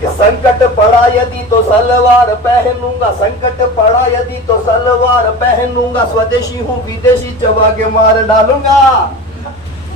कि संकट पड़ा यदि तो सलवार पहनूंगा, संकट पड़ा यदि तो सलवार पहनूंगा, स्वदेशी हूँ विदेशी चबा के मार डालूंगा।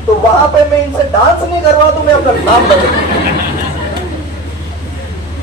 तो वहां पे मैं इनसे डांस नहीं करवा दूं, मैं अपना नाम बदलूंगा।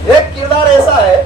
एक किरदार ऐसा है,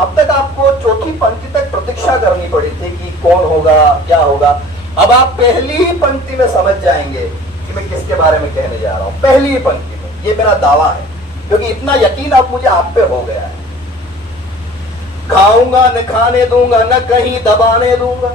अब तक आपको चौथी पंक्ति तक प्रतीक्षा करनी पड़ी थी कि कौन होगा क्या होगा। अब आप पहली ही पंक्ति में समझ जाएंगे कि मैं किसके बारे में कहने जा रहा हूं। पहली ही पंक्ति में, ये मेरा दावा है, क्योंकि इतना यकीन अब मुझे आप पे हो गया है। खाऊंगा न खाने दूंगा, न कहीं दबाने दूंगा।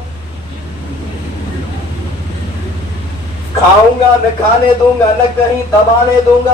खाऊंगा न खाने दूंगा, न कहीं दबाने दूंगा।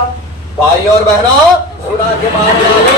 भाई और बहनों, सुना के मार डालूंगा।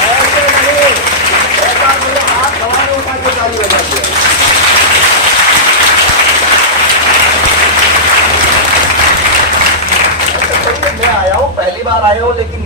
ऐसे नहीं, ऐसा मुझे हाथ हवा में उठा के ताली बजा दिया।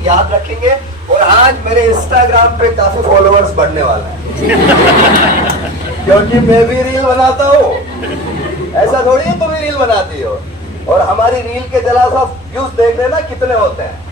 याद रखेंगे। और आज मेरे इंस्टाग्राम पे काफी फॉलोअर्स बढ़ने वाला है क्योंकि मैं भी रील बनाता हूँ। ऐसा थोड़ी है तुम भी रील बनाती हो। और हमारी रील के जरा सा व्यूज देख लेना कितने होते हैं।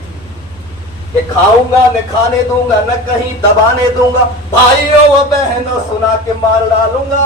कि खाऊंगा न खाने दूंगा न कहीं दबाने दूंगा, भाइयों व बहनों सुना के मार डालूंगा।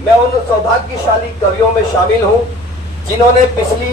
मैं उन सौभाग्यशाली कवियों में शामिल हूं जिन्होंने पिछली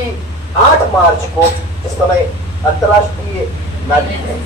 8 मार्च को, इस समय अंतर्राष्ट्रीय नारी है,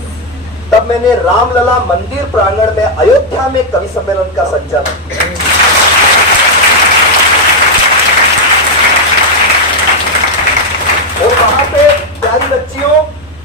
तब मैंने रामलला मंदिर प्रांगण में अयोध्या में कवि सम्मेलन का संचालन किया। और वहां पे प्यारी बच्चियों,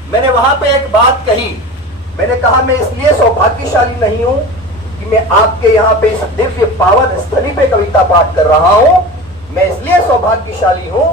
मैंने वहां पे एक बात कही। मैंने कहा मैं इसलिए सौभाग्यशाली नहीं हूं कि मैं आपके यहाँ पे इस दिव्य पावन स्थली पे कविता पाठ कर रहा हूं। मैं इसलिए सौभाग्यशाली हूं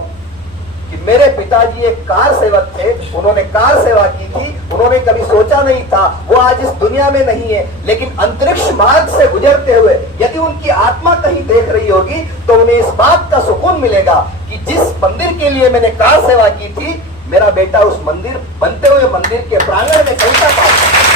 कि मेरे पिताजी एक कार सेवक थे। उन्होंने कार सेवा की थी। उन्होंने कभी सोचा नहीं था, वो आज इस दुनिया में नहीं है, लेकिन अंतरिक्ष मार्ग से गुजरते हुए यदि उनकी आत्मा कहीं देख रही होगी तो उन्हें इस बात का सुकून मिलेगा कि जिस मंदिर के लिए मैंने कार सेवा की थी, मेरा बेटा उस मंदिर बनते हुए मंदिर के प्रांगण में कविता पाठ करता है।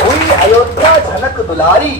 हुई अयोध्या झनक दुलारी,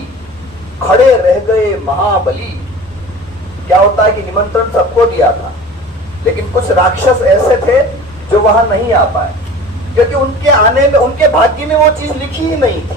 खड़े रह गए महाबली। क्या होता है कि निमंत्रण सबको दिया था, लेकिन कुछ राक्षस ऐसे थे जो वहां नहीं आ पाए क्योंकि उनके आने में, उनके भाग्य में वो चीज लिखी ही नहीं थी।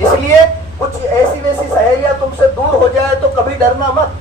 इसलिए कुछ ऐसी वैसी सहेलियां तुमसे दूर हो जाए तो कभी डरना मत।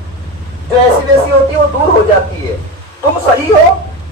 जो ऐसी वैसी होती है वो दूर हो जाती है। तुम सही हो,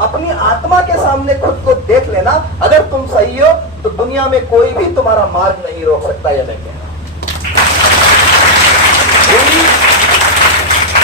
अपनी आत्मा के सामने खुद को देख लेना। अगर तुम सही हो तो दुनिया में कोई भी तुम्हारा मार्ग नहीं रोक सकता। यह मैं कहना।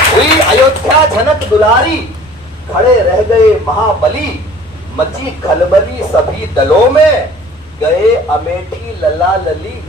हुई अयोध्या झनक दुलारी, खड़े रह गए महाबली। मची खलबली सभी दलों में, गए अमेठी लला लली,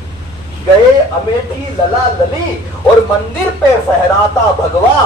गए अमेठी लला लली। और मंदिर पे फहराता भगवा,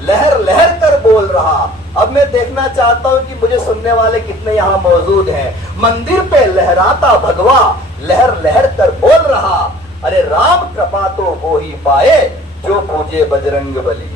लहर लहर कर बोल रहा। अब मैं देखना चाहता हूं कि मुझे सुनने वाले कितने यहाँ मौजूद हैं। मंदिर पे लहराता भगवा, लहर लहर कर बोल रहा, अरे राम कृपा तो वो ही पाए जो पूजे बजरंग बली।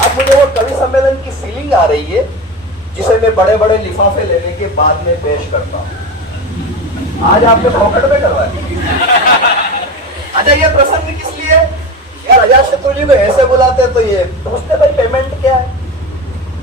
अब मुझे वो कवि सम्मेलन की फीलिंग आ रही है जिसे मैं बड़े बड़े लिफाफे लेने के बाद में पेश करता हूँ। आज आपने पॉकेट में करवाया। अच्छा, ये प्रसंग किस लिए? यार अजातशत्रु जी को ऐसे बुलाते तो ये पूछते भाई पेमेंट क्या है,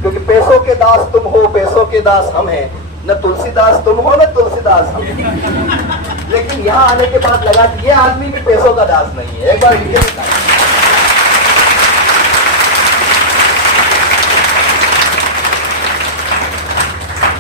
क्योंकि पैसों के दास तुम हो, पैसों के दास हम हैं। न तुलसीदास तुम हो, न तुलसीदास हम हैं। लेकिन यहाँ आने के बाद लगा कि ये आदमी भी पैसों का दास नहीं है। एक बार ये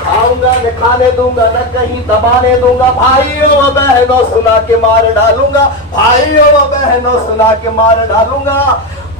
खाऊंगा न खाने दूंगा न कहीं दबाने दूंगा, भाइयों व बहनों सुना के मार डालूंगा, भाइयों व बहनों सुना के मार डालूंगा।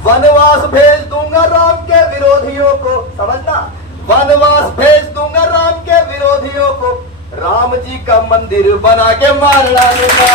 वनवास भेज दूंगा राम के विरोधियों को, समझना, वनवास भेज दूंगा राम के विरोधियों को। राम जी का मंदिर बना के मार डालूंगा।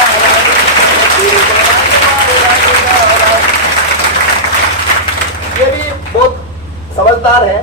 ये भी बहुत समझदार है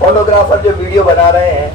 फोटोग्राफर जो वीडियो बना रहे हैं,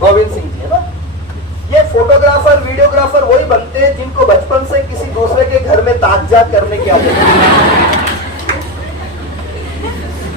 गोविंद सिंह जी, है ना। ये फोटोग्राफर वीडियोग्राफर वही बनते हैं जिनको बचपन से किसी दूसरे के घर में ताकजात करने की आदत है।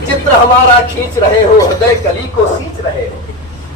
चित्र हमारा खींच रहे हो, हृदय कली को सींच रहे हो।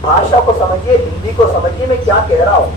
भाषा को समझिए, हिंदी को समझिए मैं क्या कह रहा हूं।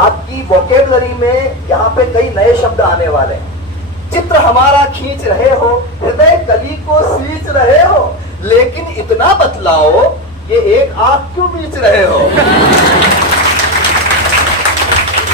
आपकी वोकेबलरी में यहाँ पे कई नए शब्द आने वाले हैं। चित्र हमारा खींच रहे हो, हृदय कली को सींच रहे हो, लेकिन इतना बतलाओ ये एक आंख क्यों बीच रहे हो?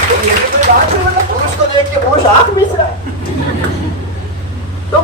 तो ये भी कोई बात है? मतलब पुरुष को देख के पुरुष आंख बीच रहा है। तो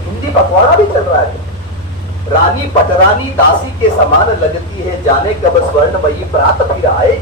हिंदी पखवाड़ा भी चल रहा है। रानी पटरानी दासी के समान लगती है, जाने कब स्वर्णमयी प्रात फिर आए।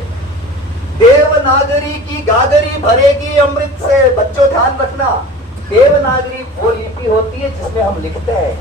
देवनागरी की गागरी भरेगी अमृत से। बच्चों ध्यान रखना, देवनागरी वो लिपि होती है जिसमें हम लिखते हैं।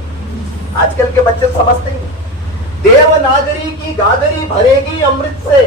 आजकल के बच्चे समझते नहीं। देवनागरी की गागरी भरेगी अमृत से,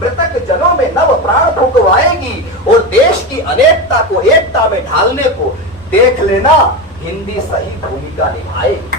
मृतक जनों में नव प्राण फूंकवाएगी और देश की अनेकता को एकता में ढालने को देख लेना, हिंदी सही भूमिका निभाएगी।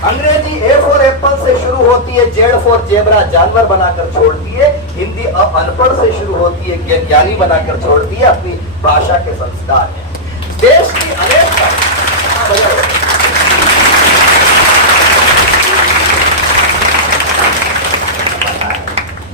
अंग्रेजी A for एप्पल से शुरू होती है, जेड फॉर जेबरा जानवर बनाकर छोड़ती है। हिंदी अनपढ़ से शुरू होती है, ज्ञानी बनाकर छोड़ती है अपनी भाषा के संस्कार में। देश की अनेकता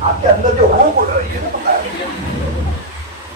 आपके अंदर जो हूँ उड़ रही है, पता है?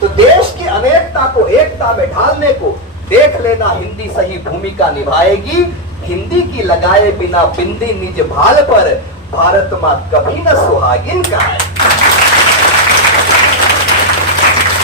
तो देश की अनेकता को एकता में ढालने को देख लेना हिंदी सही भूमिका निभाएगी। हिंदी की लगाए बिना बिंदी निज भाल पर, भारत मां कभी न सुहागिन का है।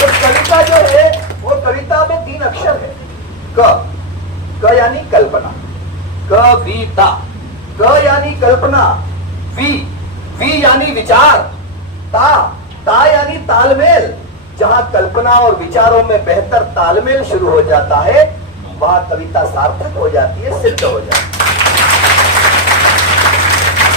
तो कविता जो है वो कविता में 3 अक्षर है। क यानी कल्पना, कविता, क यानी कल्पना, वी यानी विचार, ता यानी तालमेल। जहां कल्पना और विचारों में बेहतर तालमेल शुरू हो जाता है, वहां कविता सार्थक हो जाती है, सिद्ध हो जाती है।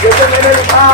जैसे मैंने लिखा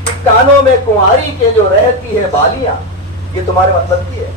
कि कानों में कुंवारी के जो रहती है बालियां, ये तुम्हारे मतलब की है।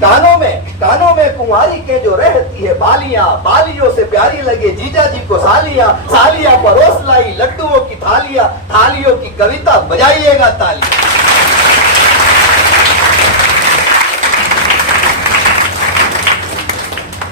कानों में कुंवारी के जो रहती है बालियां, बालियों से प्यारी लगे जीजा जी को सालियां, सालियां परोस लाई लड्डुओं की थालियां, थालियों की कविता बजाइएगा तालियां।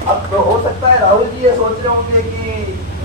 अब तो हो सकता है राहुल जी ये सोच रहे होंगे कि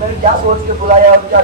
मैंने क्या सोच के बुलाया और क्या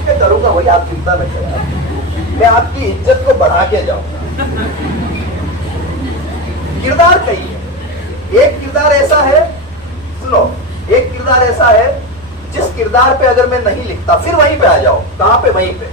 क्या करूंगा, वही आप चिंता न करें, मैं आपकी इज्जत को बढ़ा के जाऊंगा। किरदार कई है। एक किरदार ऐसा है, सुनो, एक किरदार ऐसा है जिस किरदार पे अगर मैं नहीं लिखता, फिर वहीं पे आ जाओ। कहां पे? वहीं पे।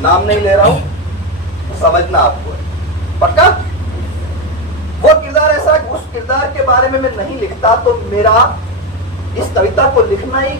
नाम नहीं ले रहा हूं, समझना आपको है, पक्का? वो किरदार ऐसा, उस किरदार के बारे में मैं नहीं लिखता तो मेरा इस कविता को लिखना ही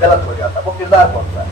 गलत हो जाता। वो किरदार कौन सा है?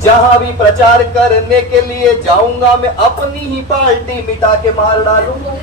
जहां भी प्रचार करने के लिए जाऊंगा मैं, अपनी ही पार्टी मिटा के मार डालूंगा।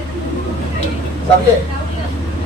समझे?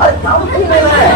अरे नाम नहीं लेना है,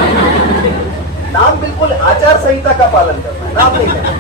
नाम बिल्कुल आचार संहिता का पालन करना है, नाम नहीं लेना।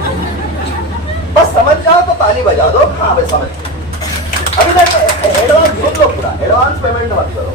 बस समझ जाओ तो ताली बजा दो। हाँ मैं समझ गया। अभी तक एडवांस सुन लो, पूरा एडवांस पेमेंट मत करो,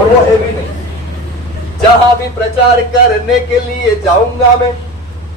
और वो है भी नहीं। जहां भी प्रचार करने के लिए जाऊंगा मैं,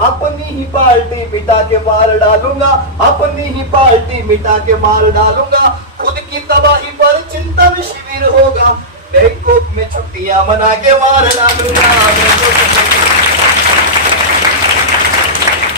अपनी ही पार्टी मिटा के मार डालूंगा, अपनी ही पार्टी मिटा के मार डालूंगा। खुद की तबाही पर चिंतन शिविर होगा, बैंकों में छुट्टियां मना के मार डालूंगा।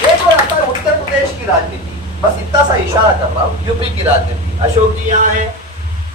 एक और आता है उत्तर प्रदेश की राजनीति, बस इतना सा इशारा कर रहा हूँ। यूपी की राजनीति, अशोक जी यहाँ हैं,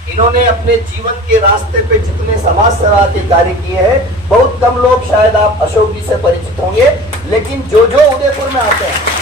इन्होंने अपने जीवन के रास्ते पे जितने समाज सेवा के कार्य किए हैं, बहुत कम लोग शायद आप अशोक जी से परिचित होंगे, लेकिन जो उदयपुर में आते हैं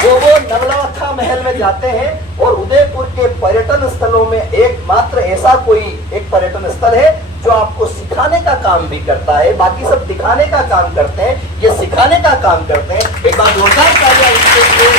वो नवलखा महल में जाते हैं। और उदयपुर के पर्यटन स्थलों में एकमात्र ऐसा कोई एक पर्यटन स्थल है जो आपको सिखाने का काम भी करता है, बाकी सब दिखाने का काम करते हैं, ये सिखाने का काम करते हैं। एक बार जोरदार तालियां इसके लिए।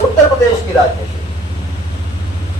उत्तर प्रदेश की राजनीति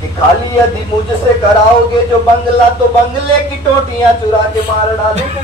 कि खाली यदि मुझसे कराओगे जो बंगला, तो बंगले की टोटियां चुरा के मार डालूंगा।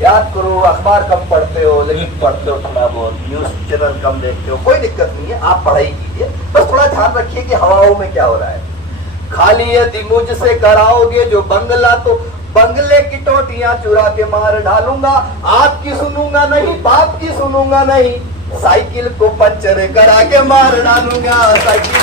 याद करो, अखबार कम पढ़ते हो लेकिन पढ़ते हो थोड़ा बहुत, न्यूज चैनल कम देखते हो, कोई दिक्कत नहीं है, आप पढ़ाई कीजिए, बस थोड़ा ध्यान रखिए कि हवाओं में क्या हो रहा है। खाली यदि मुझसे कराओगे जो बंगला, तो बंगले की टोटियां चुरा के मार डालूंगा। आपकी सुनूंगा नहीं, बाप की सुनूंगा नहीं, साइकिल को पंचर करा के मार डालूंगा। साइकिल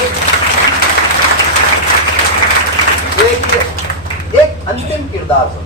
एक अंतिम किरदार सुन,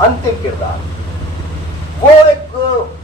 अंतिम किरदार, वो एक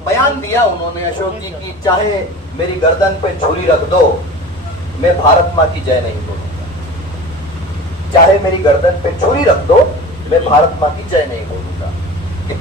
बयान दिया उन्होंने अशोक जी की, चाहे मेरी गर्दन पे छुरी रख दो, मैं भारत मां की जय नहीं बोलूंगा। चाहे मेरी गर्दन पे छुरी रख दो, मैं भारत मां की जय नहीं बोलूंगा।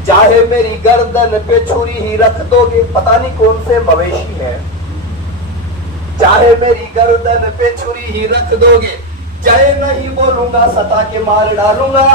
चाहे मेरी गर्दन पे छुरी ही रख दोगे, पता नहीं कौन से मवेशी हैं, चाहे मेरी गर्दन पे छुरी ही रख दोगे, जय नहीं बोलूंगा, सता के मार डालूंगा।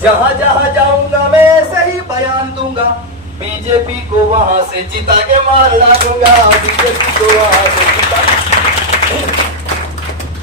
जहां जहां जाऊंगा मैं ऐसे ही बयान दूंगा, बीजेपी को वहां से जिता के मार डालूंगा, बीजेपी को वहां से जिता।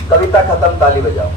कविता खत्म, ताली बजाओ।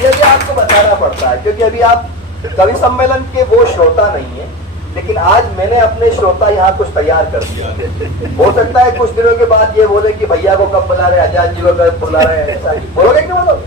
ये भी आपको बताना पड़ता है, क्योंकि अभी आप कवि सम्मेलन के वो श्रोता नहीं है, लेकिन आज मैंने अपने श्रोता यहाँ कुछ तैयार कर दिया। हो सकता है कुछ दिनों के बाद ये बोले कि भैया को कब बुला रहे, आजाद जी को कब बुला रहे हैं, ऐसा बोलोगे कि बोलोगे?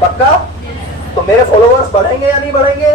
पक्का? तो मेरे फॉलोअर्स बढ़ेंगे या नहीं बढ़ेंगे?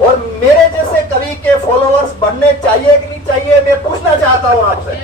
और मेरे जैसे कवि के फॉलोअर्स बढ़ने चाहिए कि नहीं चाहिए, मैं पूछना चाहता हूं आपसे।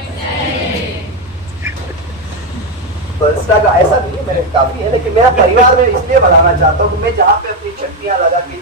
तो इंस्टा का ऐसा नहीं है, मेरे काफी है, लेकिन मेरा परिवार में इसलिए बढ़ाना चाहता हूँ कि मैं जहाँ पे अपनी छट्टियां लगा के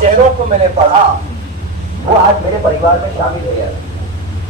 चेहरों को मैंने पढ़ा, वो आज मेरे परिवार में शामिल है।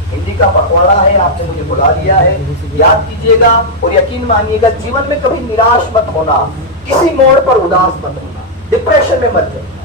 हिंदी का पखवाड़ा है, आपने मुझे बुला लिया है, याद कीजिएगा और यकीन मानिएगा, जीवन में कभी निराश मत होना, किसी मोड़ पर उदास मत होना, डिप्रेशन में मत जाइए,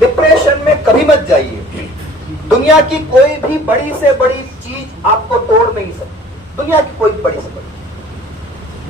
डिप्रेशन में कभी मत जाइए। दुनिया की कोई भी बड़ी से बड़ी चीज आपको तोड़ नहीं सकती, दुनिया की कोई बड़ी से बड़ी।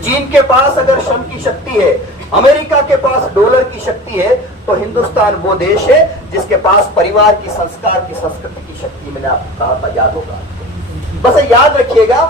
चीन के पास अगर श्रम की शक्ति है, अमेरिका के पास डॉलर की शक्ति है, तो हिंदुस्तान वो देश है जिसके पास परिवार की, संस्कार की, संस्कृति की शक्ति। मैंने आपको कहा था, याद होगा। बस याद रखिएगा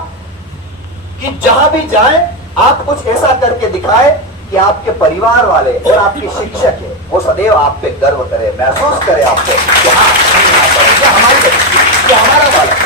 कि जहां भी जाएं आप कुछ ऐसा करके दिखाएं कि आपके परिवार वाले और आपके शिक्षक है वो सदैव आप पे गर्व करे, महसूस करे आपको कि हाँ, हमारा बालक।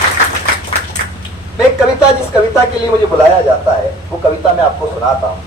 मैं एक कविता, जिस कविता के लिए मुझे बुलाया जाता है, वो कविता मैं आपको सुनाता हूँ।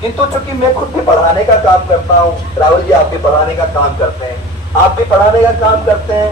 किंतु चूंकि मैं खुद भी पढ़ाने का काम करता हूँ, राहुल जी आप भी पढ़ाने का काम करते हैं, आप भी पढ़ाने का काम करते हैं,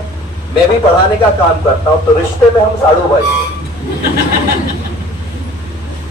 मैं भी पढ़ाने का काम करता हूँ, तो रिश्ते में हम साड़ू भाई हैं।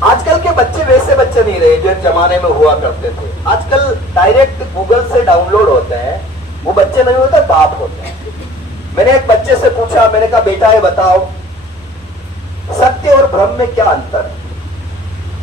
आजकल के बच्चे वैसे बच्चे नहीं रहे जो एक जमाने में हुआ करते थे। आजकल डायरेक्ट गूगल से डाउनलोड होते हैं, वो बच्चे नहीं होते, बाप होते हैं। मैंने एक बच्चे से पूछा, मैंने कहा बेटा ये बताओ सत्य और भ्रम में क्या अंतर है?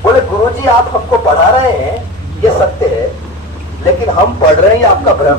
बोले गुरुजी आप हमको पढ़ा रहे हैं ये सत्य है, लेकिन हम पढ़ रहे हैं ये आपका भ्रम।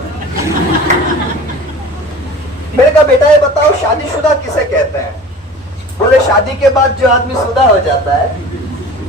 मैंने कहा बेटा ये बताओ शादीशुदा किसे कहते हैं? बोले शादी के बाद जो आदमी शुदा हो जाता है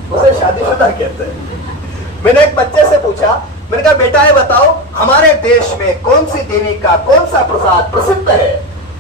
उसे शादीशुदा कहते हैं। मैंने एक बच्चे से पूछा, मैंने कहा बेटा ये बताओ हमारे देश में कौन सी देवी का कौन सा प्रसाद प्रसिद्ध है?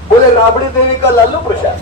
बोले राबड़ी देवी का लालू प्रसाद।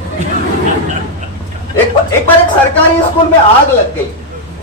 एक बार एक सरकारी स्कूल में आग लग गई,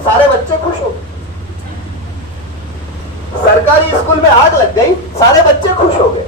सारे बच्चे खुश हो गए। सरकारी स्कूल में आग लग गई, सारे बच्चे खुश हो गए।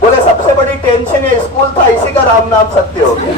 बोले सबसे बड़ी टेंशन ये स्कूल था, इसी का राम नाम सत्य हो गया।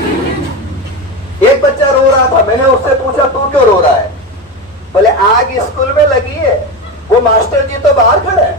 एक बच्चा रो रहा था, मैंने उससे पूछा तू क्यों रो रहा है? बोले आग स्कूल में लगी है, वो मास्टर जी तो बाहर खड़े हैं,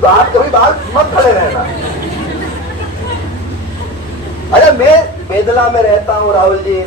तो आप कभी बाहर मत खड़े रहना। अरे मैं बेदला में रहता हूँ राहुल जी,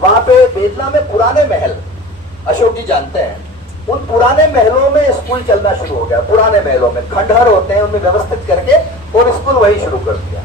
वहां पे बेदला में पुराने महल, अशोक जी जानते हैं, उन पुराने महलों में स्कूल चलना शुरू हो गया। पुराने महलों में खंडहर होते हैं, उनमें व्यवस्थित करके और स्कूल वही शुरू कर दिया।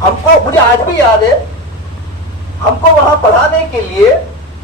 हमको, मुझे आज भी याद है, हमको वहां पढ़ाने के लिए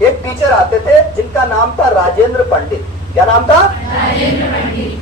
एक टीचर आते थे जिनका नाम था राजेंद्र पंडित। क्या नाम था? राजेंद्र पंडित।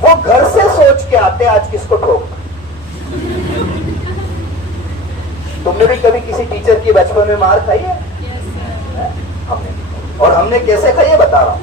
वो घर से सोच के आते आज किसको ठोकना। तुमने भी कभी किसी टीचर की बचपन में मार खाई है? हमने, और हमने कैसे खाई है बता रहा हूं।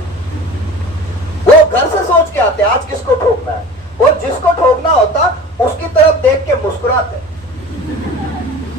वो घर से सोच के आते आज किसको ठोकना है, और जिसको ठोकना होता उसकी तरफ देख के मुस्कुराते,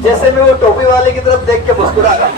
जैसे मैं वो टोपी वाले की तरफ देख के मुस्कुरा रहा।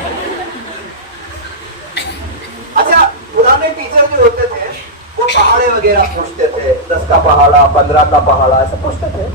अच्छा, पुराने टीचर जो होते थे वो पहाड़े वगैरह पूछते थे, 10 का पहाड़ा, 15 का पहाड़ा, ऐसा पूछते थे।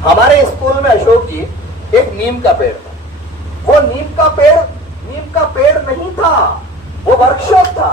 हमारे स्कूल में अशोक जी एक नीम का पेड़ था। वो नीम का पेड़ नहीं था, वो वर्कशॉप था।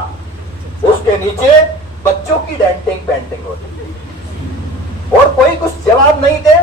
उसके नीचे बच्चों की डेंटिंग पेंटिंग होती थी, और कोई कुछ जवाब नहीं दे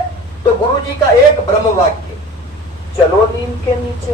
तो गुरुजी का एक ब्रह्म वाक्य, चलो नीम के नीचे।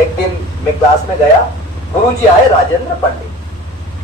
एक दिन मैं क्लास में गया, गुरुजी आए राजेंद्र पंडित,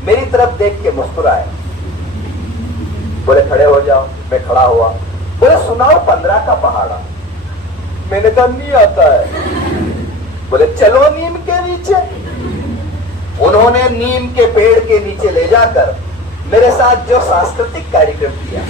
मेरी तरफ देख के मुस्कुराए, बोले खड़े हो जाओ। मैं खड़ा हुआ, बोले सुनाओ 15 का पहाड़ा। मैंने कहा नहीं आता है। बोले चलो नीम के नीचे। उन्होंने नीम के पेड़ के नीचे ले जाकर मेरे साथ जो सांस्कृतिक कार्यक्रम किया,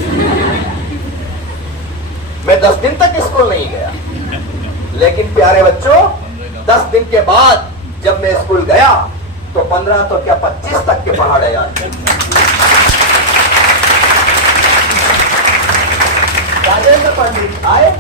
मैं 10 दिन तक स्कूल नहीं गया, लेकिन प्यारे बच्चों 10 दिन के बाद जब मैं स्कूल गया तो 15 तो क्या 25 तक के पहाड़ याद थे। राजेंद्र पंडित आए,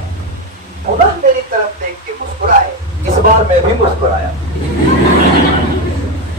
पुनः मेरी तरफ देख के मुस्कुराए। इस बार मैं भी मुस्कुराया।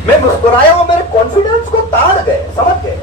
मैं मुस्कुराया, वो मेरे कॉन्फिडेंस को ताड़ गए, समझ गए।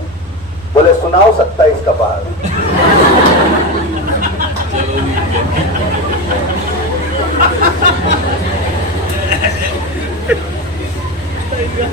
बोले सुनाओ 27 का पहाड़।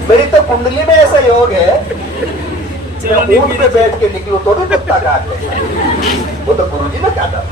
मेरी तो कुंडली में ऐसा योग है चलो ऊंट पे बैठ के निकलूं तो भी कुत्ता काट लेगा, वो तो गुरुजी ने काटा।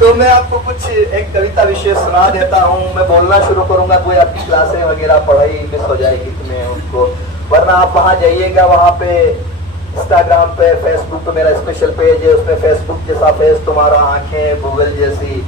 तो मैं आपको कुछ एक कविता विशेष सुना देता हूँ। मैं बोलना शुरू करूंगा, कोई आपकी क्लासें वगैरह पढ़ाई मिस हो जाएगी तुम्हें उनको, वरना आप वहां जाइएगा, वहां पे इंस्टाग्राम पे फेसबुक पे मेरा स्पेशल पेज है, उसमें फेसबुक जैसा फेस तुम्हारा, आंखें गूगल जैसी,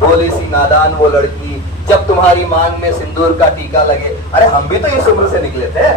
भोली सी नादान वो लड़की, जब तुम्हारी मांग में सिंदूर का टीका लगे। अरे हम भी तो इस उम्र से निकले थे,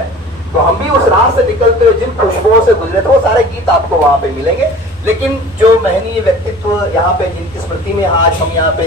तो हम भी उस राह से निकलते हुए जिन खुशबुओं से गुजरे थे वो सारे गीत आपको वहां पे मिलेंगे। लेकिन जो महनीय व्यक्तित्व यहाँ पे, जिनकी स्मृति में आज हम यहाँ पे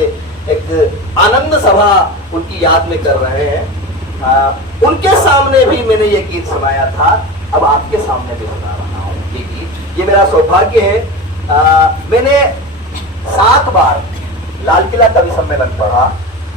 एक आनंद सभा उनकी याद में कर रहे हैं, उनके सामने भी मैंने ये गीत सुनाया था, अब आपके सामने भी सुना रहा हूँ ये गीत। ये मेरा सौभाग्य है। मैंने 7 बार लाल किला कवि सम्मेलन पढ़ा,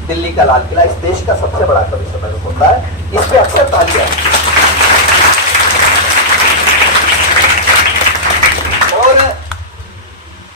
दिल्ली का लाल किला इस देश का सबसे बड़ा कवि सम्मेलन होता है, इस पे अक्सर तालियां। और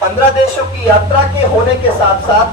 15 देशों की यात्रा के होने के साथ साथ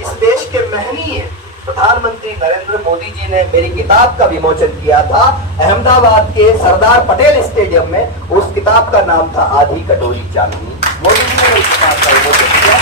इस देश के महनीय प्रधानमंत्री नरेंद्र मोदी जी ने मेरी किताब का विमोचन किया था अहमदाबाद के सरदार पटेल स्टेडियम में। उस किताब का नाम था आधी कटोरी चांदनी। मोदी जी ने मेरी किताब का विमोचन किया।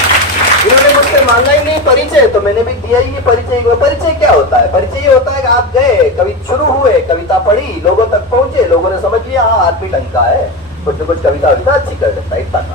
इन्होंने मुझसे मांगा ही नहीं परिचय, तो मैंने भी दिया ही नहीं परिचय। परिचय क्या होता है? परिचय ये होता है कि आप गए, कवि शुरू हुए, कविता पढ़ी, लोगों तक पहुंचे, लोगों ने समझ लिया हाँ आदमी ढंग का है, कुछ न कुछ कविता अच्छी कर सकता है, इतना का।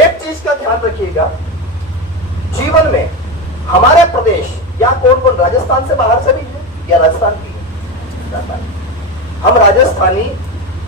एक चीज का ध्यान रखिएगा, जीवन में हमारे प्रदेश या कौन कौन राजस्थान से बाहर से भी है या राजस्थान की है, हम राजस्थानी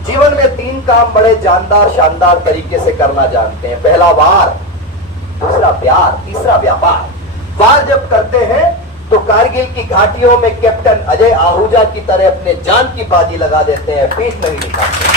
जीवन में 3 काम बड़े जानदार शानदार तरीके से करना जानते हैं। पहला वार, दूसरा प्यार, तीसरा व्यापार। वार जब करते हैं तो कारगिल की घाटियों में कैप्टन अजय आहूजा की तरह अपने जान की बाजी लगा देते हैं, पीठ नहीं दिखाते।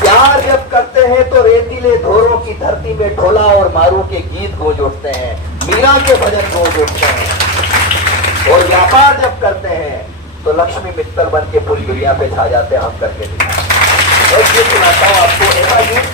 प्यार जब करते हैं तो रेतीले धोरों की धरती में ढोला और मारू के गीत गूंज उठते हैं, मीरा के भजन गूंज उठते हैं। और व्यापार जब करते हैं तो लक्ष्मी मित्तल बन के पूरी दुनिया पे छा जाते हैं, हम करके दिखाते। और ये सुनाता हूं आपको ऐसा गीत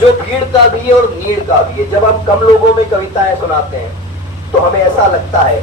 जो भीड़ का भी है और नीड़ का भी है। जब हम कम लोगों में कविताएं सुनाते हैं तो हमें ऐसा लगता है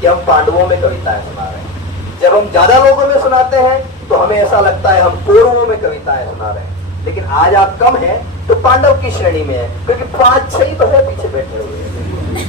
कि हम पांडवों में कविताएं सुना रहे हैं। जब हम ज्यादा लोगों में सुनाते हैं तो हमें ऐसा लगता है हम कौरवों में कविताएं सुना रहे हैं। लेकिन आज आप कम हैं तो पांडव की श्रेणी में है, क्योंकि 5-6 ही तो है पीछे बैठे हुए।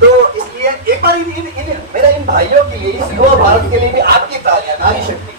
तो इसलिए एक बार मेरा इन भाइयों के लिए, इस युवा भारत के लिए भी आपकी तालियां, नारी शक्ति।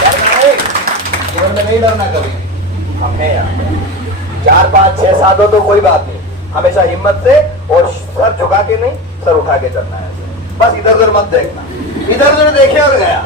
डरना है जीवन में, नहीं डरना कभी, हम हैं यहाँ। 4, 5, 6 साल हो तो कोई बात नहीं, हमेशा हिम्मत से और सर झुका के नहीं, सर उठा के चलना है। बस इधर उधर मत देखना, इधर उधर देखे और गया।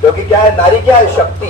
क्योंकि क्या है, नारी क्या है? शक्ति।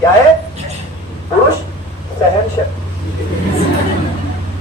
क्या है? पुरुष सहन शक्ति।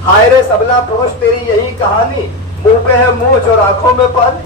हाय रे सबला पुरुष तेरी यही कहानी, मुंह पे है मूंछ और आंखों में पानी।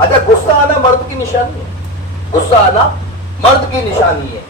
अच्छा, गुस्सा आना मर्द की निशानी है, गुस्सा आना मर्द की निशानी है,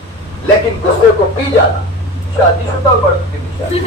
लेकिन गुस्से को पी जाना शादीशुदा मर्द की निशानी।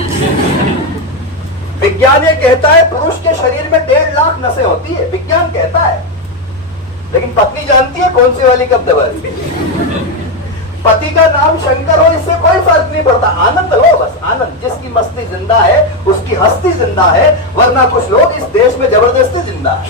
विज्ञान ये कहता है पुरुष के शरीर में 1.5 लाख नसें होती है, विज्ञान कहता है। लेकिन पत्नी जानती है कौन सी वाली कब दबाती। पति का नाम शंकर हो, इससे कोई फर्क नहीं पड़ता, आनंद लो बस, आनंद। जिसकी मस्ती जिंदा है उसकी हस्ती जिंदा है, वरना कुछ लोग इस देश में जबरदस्ती जिंदा है।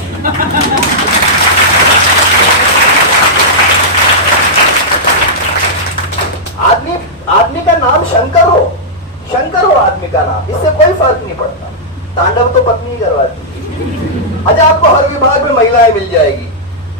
आदमी का नाम शंकर हो, शंकर हो आदमी का नाम, इससे कोई फर्क नहीं पड़ता। तांडव तो पत्नी ही करवाती। अच्छा, आपको हर विभाग में महिलाएं मिल जाएगी,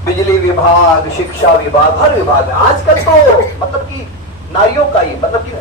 बिजली विभाग, शिक्षा विभाग, हर विभाग में। आजकल तो मतलब कि नारियों का ही, मतलब कि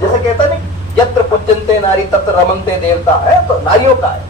जैसे कहता नहीं, यत्र पूज्यन्ते नारी तत्र रमन्ते देवता, है तो नारियों का है।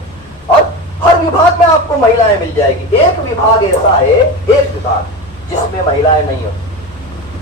और हर विभाग में आपको महिलाएं मिल जाएगी। एक विभाग ऐसा है, एक विभाग जिसमें महिलाएं नहीं होती,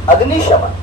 अग्निशमन।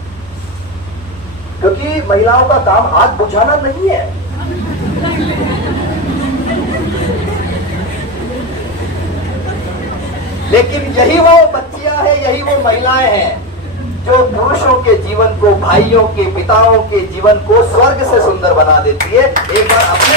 क्योंकि महिलाओं का काम आग बुझाना नहीं है, लेकिन यही वो बच्चियां हैं, यही वो महिलाएं हैं जो पुरुषों के जीवन को, भाइयों के, पिताओं के जीवन को स्वर्ग से सुंदर बना देती है। एक बार अपने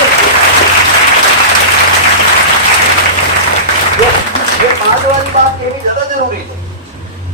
ये बाद वाली बात कहनी ज्यादा जरूरी है,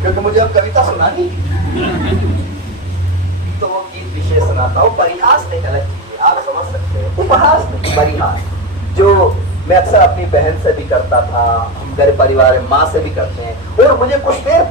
क्योंकि मुझे अब कविता सुनानी तो वो गीत विशेष सुनाता हूँ। परिहास नहीं, अलग चीज है, आप समझ सकते हैं। उपहास नहीं, परिहास। जो मैं अक्सर अपनी बहन से भी करता था, हम घर परिवार में माँ से भी करते हैं। और मुझे कुछ देर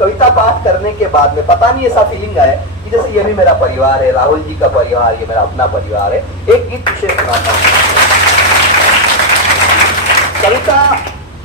कविता पाठ करने के बाद में पता नहीं ऐसा फीलिंग आया कि जैसे ये भी मेरा परिवार है, राहुल जी का परिवार, ये मेरा अपना परिवार है। एक गीत विशेष सुनाता हूँ।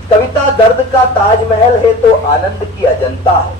कविता दर्द का ताजमहल है तो आनंद की अजंता है।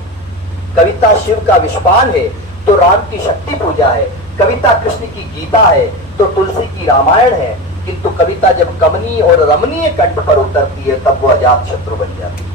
कविता शिव का विश्वान है तो राम की शक्ति पूजा है। कविता कृष्ण की गीता है तो तुलसी की रामायण है। किंतु कविता जब कमनीय और रमणीय कंठ पर उतरती है तब वो अजात शत्रु बन जाती है।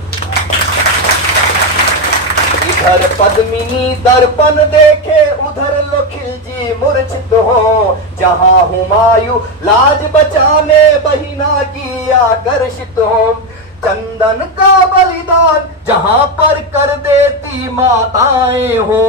इधर पद्मिनी दर्पण देखे उधर लो खिलजी मूर्छित हो। जहां हुमायूं लाज बचाने बहिना की आकर्षित हो। चंदन का बलिदान जहां पर कर देती माताएं हो।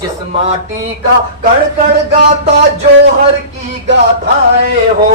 जिस माटी का कण कण गाता जोहर की गाथाएं हो।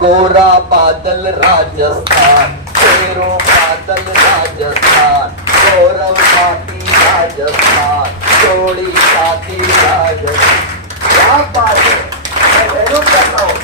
गोरा बादल राजस्थान, शेरों बादल राजस्थान, गौरव माटी राजस्थान, जोड़ी छाती राजस्थान। क्या बात है, मैं सहयोग करता हूँ।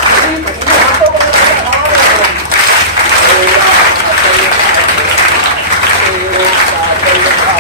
हाथों को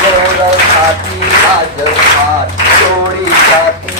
गौरव छाती राजस्थान, जोड़ी छाती।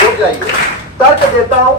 रुक जाइए, तर्क देता हूं।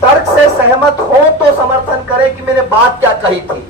तर्क से सहमत हो तो समर्थन करें कि मैंने बात क्या कही थी।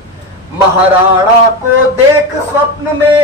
महाराणा को देख स्वप्न में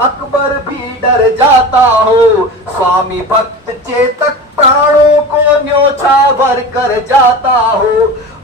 अकबर भी डर जाता हो। स्वामी भक्त चेतक प्राणों को न्योछावर कर जाता हो।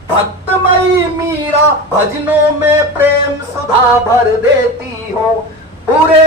भक्तमयी मीरा भजनों में प्रेम सुधा भर देती हो। पूरे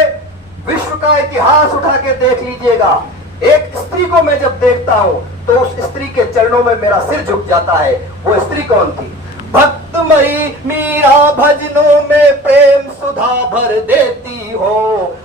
विश्व का इतिहास उठा के देख लीजिएगा, एक स्त्री को मैं जब देखता हूं तो उस स्त्री के चरणों में मेरा सिर झुक जाता है। वो स्त्री कौन थी? भक्तमयी मीरा भजनों में प्रेम सुधा भर देती हो।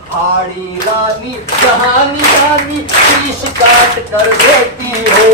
हाड़ी रानी जहानी रानी शीश काट कर देती हो।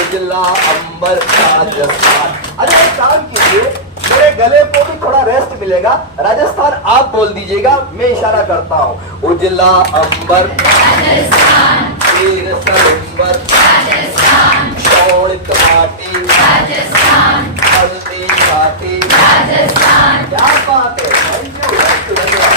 उजला अंबर राजस्थान। अरे एक काम कीजिए, मेरे गले को भी थोड़ा रेस्ट मिलेगा। राजस्थान आप बोल दीजिएगा, मैं इशारा करता हूँ। उजला अंबर राजस्थान, तीर सलंबर राजस्थान, शौर्य माटी राजस्थान, हल्दी घाटी राजस्थान। क्या बात है, थैंक यू, धन्यवाद।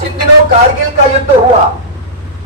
जिन दिनों कारगिल का युद्ध हुआ,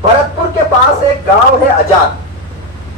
भरतपुर के पास एक गांव है अजान,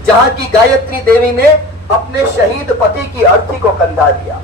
जहां की गायत्री देवी ने अपने शहीद पति की अर्थी को कंधा दिया।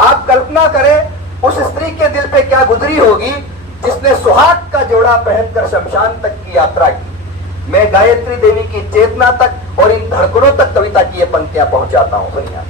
आप कल्पना करें उस स्त्री के दिल पे क्या गुजरी होगी जिसने सुहाग का जोड़ा पहनकर शमशान तक की यात्रा की। मैं गायत्री देवी की चेतना तक और इन धड़कनों तक कविता की ये पंक्तियां पहुंचाता हूं। सुनिए।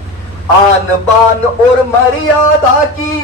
आन बान और मर्यादा की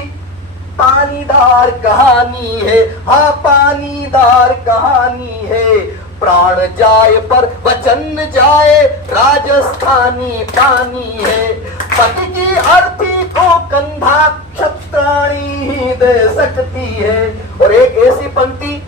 पानीदार कहानी है। हाँ, पानीदार कहानी है। प्राण जाए पर वचन जाए, राजस्थानी पानी है। पति की अर्थी को कंधा क्षत्राणी ही दे सकती है। और एक ऐसी पंक्ति,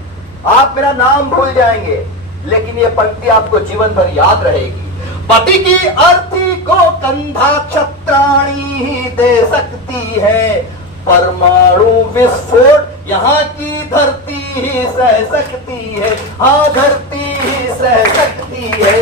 आप मेरा नाम भूल जाएंगे लेकिन ये पंक्ति आपको जीवन भर याद रहेगी। पति की अर्थी को कंधा क्षत्राणी ही दे सकती है। परमाणु विस्फोट यहाँ की धरती ही सह सकती है। हाँ, धरती ही सह सकती है।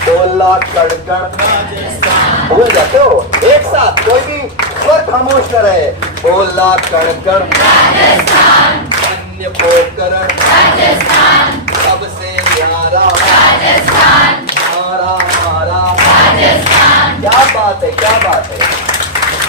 बोला कड़कड़ राजस्थान। भूल जाते हो, एक साथ कोई भी स्वर खामोश न रहे। बोला कड़कड़ राजस्थान, अन्य पोकरण राजस्थान, सबसे प्यारा राजस्थान, मारा मारा राजस्थान। क्या बात है, क्या बात है।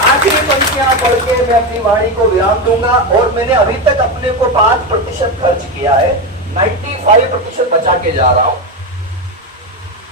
आखिरी पंक्तियां पढ़ के मैं अपनी वाणी को विराम दूंगा। और मैंने अभी तक अपने को 5% खर्च किया है, 95% बचा के जा रहा हूं।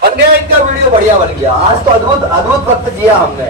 बन गया इनका वीडियो, बढ़िया बन गया। आज तो अद्भुत अद्भुत वक्त जिया हमने।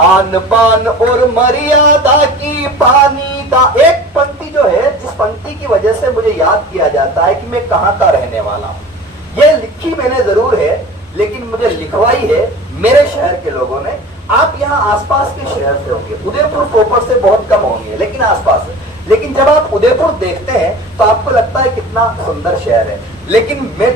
आन बान और मर्यादा की पानी दा। एक पंक्ति जो है, जिस पंक्ति की वजह से मुझे याद किया जाता है कि मैं कहाँ का रहने वाला हूं। ये लिखी मैंने जरूर है लेकिन मुझे लिखवाई है मेरे शहर के लोगों ने। आप यहाँ आसपास के शहर से होंगे, उदयपुर कोपर से बहुत कम होंगे लेकिन आसपास से। लेकिन जब आप उदयपुर देखते हैं तो आपको लगता है कितना सुंदर शहर है। लेकिन मैं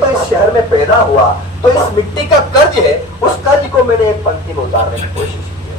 तो इस शहर में पैदा हुआ तो इस मिट्टी का कर्ज है, उस कर्ज को मैंने एक पंक्ति में उतारने की कोशिश की है।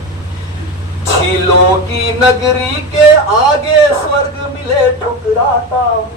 झीलों की नगरी के आगे स्वर्ग मिले ठुकराता हूँ।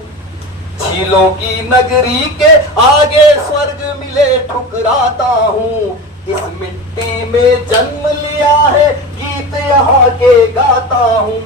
झीलों की नगरी के आगे स्वर्ग मिले ठुकराता हूँ। इस मिट्टी में जन्म लिया है, गीत यहाँ के गाता हूँ।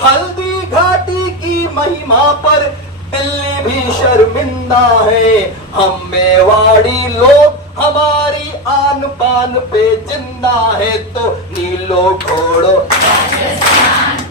हल्दी घाटी की महिमा पर दिल्ली भी शर्मिंदा है। हम मेवाड़ी लोग हमारी आन पान पे जिंदा है। तो नीलो घोड़ो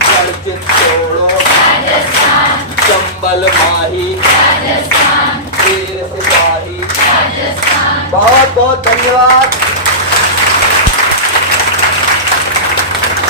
गर्जित छोड़ो चंबल माही वीर सिपाही। बहुत बहुत धन्यवाद।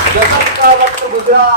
गजब का वक्त गुजरा,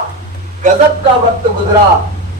गजब का वक्त गुजरा,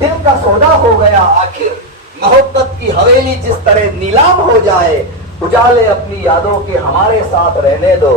दिल का सौदा हो गया आखिर। मोहब्बत की हवेली जिस तरह नीलाम हो जाए, उजाले अपनी यादों के हमारे साथ रहने दो।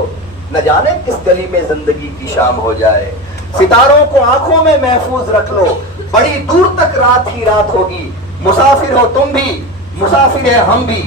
न जाने किस गली में जिंदगी की शाम हो जाए। सितारों को आंखों में महफूज रख लो, बड़ी दूर तक रात ही रात होगी। मुसाफिर हो तुम भी, मुसाफिर है हम भी,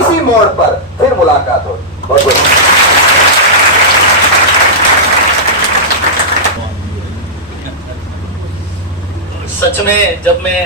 इसी मोड़ पर फिर मुलाकात होगी। बहुत बहुत सच में जब मैं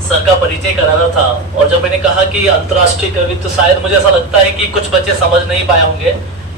सर का परिचय करा रहा था और जब मैंने कहा कि अंतर्राष्ट्रीय कवि, तो शायद मुझे ऐसा लगता है कि कुछ बच्चे समझ नहीं पाए होंगे,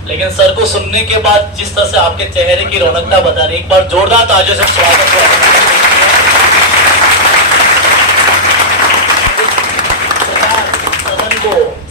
लेकिन सर को सुनने के बाद जिस तरह से आपके चेहरे की रौनकता बता रही, एक बार जोरदार तालियों से स्वागत हो।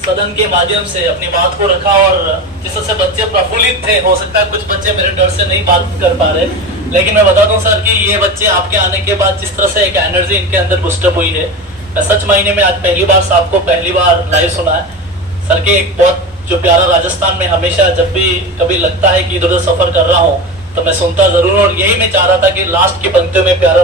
सदन के माध्यम से अपनी बात को रखा और जिस तरह से बच्चे प्रफुल्लित थे, हो सकता है कुछ बच्चे मेरे डर से नहीं बात कर पा रहे, लेकिन मैं बता दूं सर कि ये बच्चे आपके आने के बाद जिस तरह से एक एनर्जी इनके अंदर बुस्टअप हुई है। मैं सच महीने में आज पहली बार साहब को पहली बार लाइव सुना है। सर के एक बहुत जो प्यारा राजस्थान में हमेशा जब भी कभी लगता है कि इधर उधर सफर कर रहा हूँ तो मैं सुनता जरूर, और यही मैं चाह रहा था कि लास्ट की पंक्तियों में प्यारा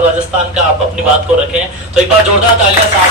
राजस्थान का आप अपनी बात को रखें। तो एक बार जोरदार तालियां साहब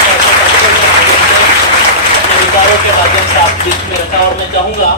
विचारों के माध्यम से आप बीच में रखा। और मैं चाहूंगा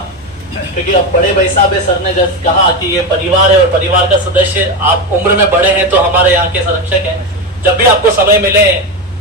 क्योंकि अब बड़े भाई साहब सर ने जैसे कहा कि ये परिवार है और परिवार का सदस्य, आप उम्र में बड़े हैं तो हमारे यहाँ के संरक्षक हैं। जब भी आपको समय मिले,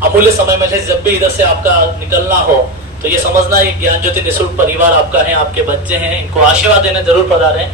अमूल्य समय मिले, जब भी इधर से आपका निकलना हो तो ये समझना ये ज्ञान ज्योति निःशुल्क परिवार आपका है, आपके बच्चे हैं, इनको आशीर्वाद देने जरूर पधारें।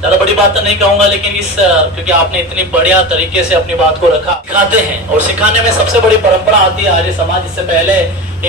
ज्यादा बड़ी बात तो नहीं कहूंगा, लेकिन इस क्योंकि आपने इतनी बढ़िया तरीके से अपनी बात को रखा, सिखाते हैं और सिखाने में सबसे बड़ी परंपरा आती है आर्य समाज। इससे पहले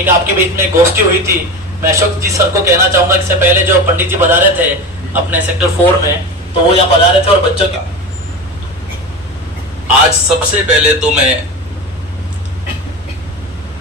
एक आपके बीच में गोष्ठी हुई थी, मैं अशोक जी सर को कहना चाहूंगा, इससे पहले जो पंडित जी पधारे थे अपने सेक्टर 4 में, तो वो यहाँ पधारे थे और बच्चों की आज सबसे पहले तो मैं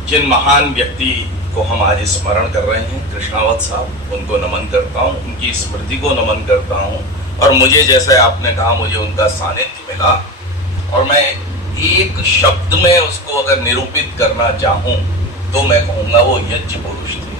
जिन महान व्यक्ति को हम आज स्मरण कर रहे हैं, कृष्णावत साहब, उनको नमन करता हूँ, उनकी स्मृति को नमन करता हूँ। और मुझे जैसे आपने कहा, मुझे उनका सानिध्य मिला और मैं एक शब्द में उसको अगर निरूपित करना चाहूँ तो मैं कहूँगा वो यज्ञ पुरुष थे।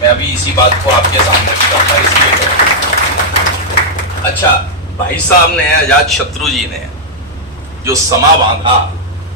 मैं अभी इसी बात को आपके सामने बताऊंगा इसलिए कहूँगा। अच्छा, भाई साहब ने, अजात शत्रु जी ने जो समा बांधा,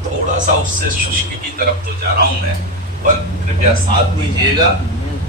थोड़ा सा उससे शुष्क की तरफ तो जा रहा हूं मैं, पर कृपया साथ दीजिएगा।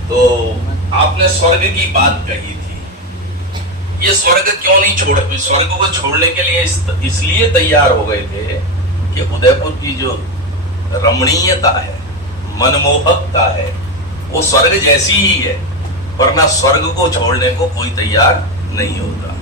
तो आपने स्वर्ग की बात कही थी, ये स्वर्ग क्यों नहीं छोड़, स्वर्ग को छोड़ने के लिए इसलिए तैयार हो गए थे कि उदयपुर की जो रमणीयता है, मनमोहकता है, वो स्वर्ग जैसी ही है, वरना स्वर्ग को छोड़ने को कोई तैयार नहीं होता।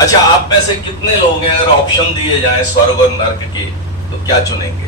अच्छा, आप में से कितने लोग हैं, अगर ऑप्शन दिए जाए स्वर्ग और नर्क के, तो क्या चुनेंगे?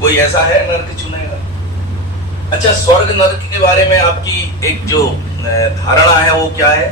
कोई ऐसा है नर्क चुनेगा? अच्छा, स्वर्ग नर्क के बारे में आपकी एक जो धारणा है वो क्या है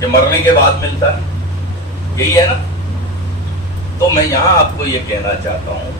कि मरने के बाद मिलता है, यही है ना? तो मैं यहाँ आपको ये कहना चाहता हूँ,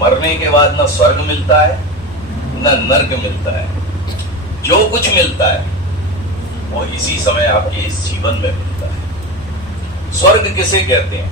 मरने के बाद न स्वर्ग मिलता है न नर्क मिलता है। जो कुछ मिलता है वो इसी समय आपके इस जीवन में मिलता है। स्वर्ग किसे कहते हैं?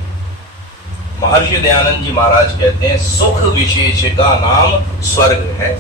महर्षि दयानंद जी महाराज कहते हैं, सुख विशेष का नाम स्वर्ग है,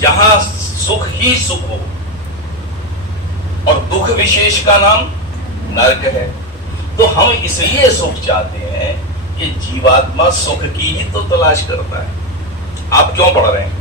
जहां सुख ही सुख हो, और दुख विशेष का नाम नरक है। तो हम इसलिए सुख चाहते हैं कि जीवात्मा सुख की ही तो तलाश करता है। आप क्यों पढ़ रहे हैं?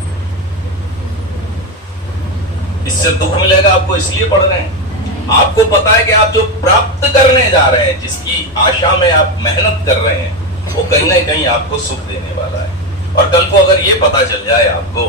इससे दुख मिलेगा आपको, इसलिए पढ़ रहे हैं। आपको पता है कि आप जो प्राप्त करने जा रहे हैं, जिसकी आशा में आप मेहनत कर रहे हैं, वो कहीं ना कहीं आपको सुख देने वाला है। और कल को अगर ये पता चल जाए आपको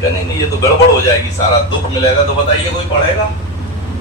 कि नहीं ये तो गड़बड़ हो जाएगी, सारा दुख मिलेगा, तो बताइए कोई पढ़ेगा?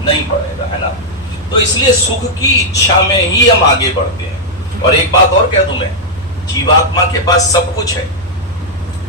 नहीं पढ़ेगा, है ना? तो इसलिए सुख की इच्छा में ही हम आगे बढ़ते हैं। और एक बात और कह दूं मैं, जीवात्मा के पास सब कुछ है,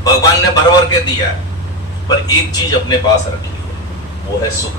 भगवान ने भर भर के दिया है, पर एक चीज अपने पास रखी है, वो है सुख।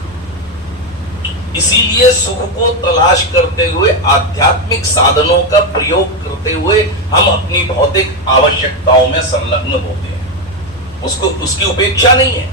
इसीलिए सुख को तलाश करते हुए, आध्यात्मिक साधनों का प्रयोग करते हुए हम अपनी भौतिक आवश्यकताओं में संलग्न होते हैं। उसको उसकी उपेक्षा नहीं है,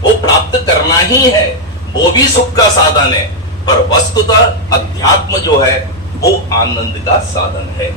वो प्राप्त करना ही है, वो भी सुख का साधन है, पर वस्तुतः अध्यात्म जो है वो आनंद का साधन है।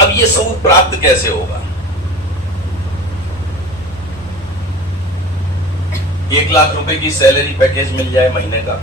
अब ये सुख प्राप्त कैसे होगा? 1 लाख रुपए की सैलरी पैकेज मिल जाए महीने का,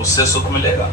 उससे सुख मिलेगा?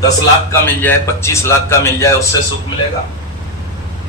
10 लाख का मिल जाए, 25 लाख का मिल जाए, उससे सुख मिलेगा?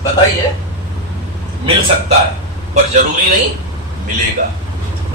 बताइए। मिल सकता है, पर जरूरी नहीं मिलेगा।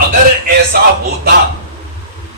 अगर ऐसा होता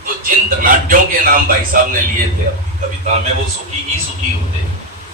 तो जिन धनाढ्यों के नाम भाई साहब ने लिए थे अपनी कविता में, वो सुखी ही सुखी होते।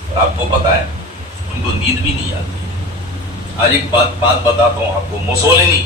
और आपको पता है उनको नींद भी नहीं आती। आज एक बात बताता हूं आपको। मुसोलिनी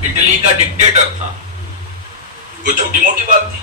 इटली का डिक्टेटर था, कोई छोटी मोटी बात थी?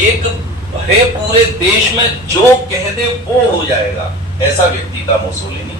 एक भरे पूरे देश में जो कह दे वो हो जाएगा, ऐसा व्यक्ति था मुसोलिनी,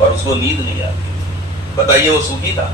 पर उसको नींद नहीं आती। बताइए वो सुखी था?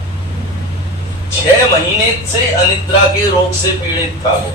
6 महीने से अनिद्रा के रोग से पीड़ित था वो।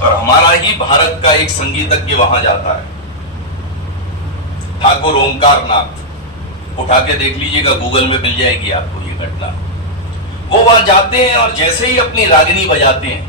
और हमारा ही भारत का एक संगीतज्ञ वहां जाता है, ठाकुर ओंकार नाथ, उठा के देख लीजिएगा, गूगल में मिल जाएगी आपको ये घटना। वो वहां जाते हैं और जैसे ही अपनी रागिनी बजाते हैं,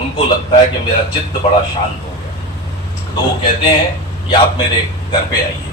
उनको लगता है कि मेरा चित्त बड़ा शांत हो गया। तो वो कहते हैं कि आप मेरे घर पे आइए।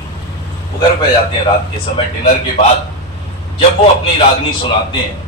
वो घर पे जाते हैं रात के समय, डिनर के बाद। जब वो अपनी रागिनी सुनाते हैं,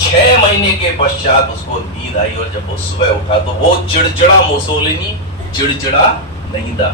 6 महीने के पश्चात उसको नींद आई, और जब वो सुबह उठा तो वो चिड़चिड़ा मुसोलिनी चिड़चिड़ा नहीं था।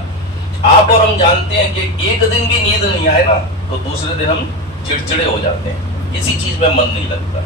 आप और हम जानते हैं कि एक दिन भी नींद नहीं आए ना, तो दूसरे दिन हम चिड़चिड़े हो जाते हैं, किसी चीज में मन नहीं लगता।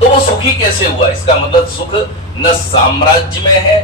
तो वो सुखी कैसे हुआ? इसका मतलब सुख न साम्राज्य में है,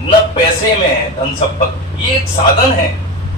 न पैसे में है, धन संपत्ति, ये एक साधन है।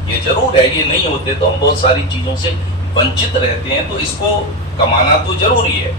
ये जरूर है, ये नहीं होते तो हम बहुत सारी चीजों से वंचित रहते हैं, तो इसको कमाना तो जरूरी है,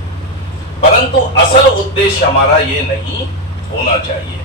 परंतु असल उद्देश्य हमारा ये नहीं होना चाहिए।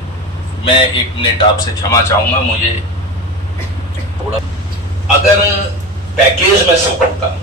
मैं 1 मिनट आपसे क्षमा चाहूंगा, मुझे थोड़ा, अगर पैकेज में सुख होता,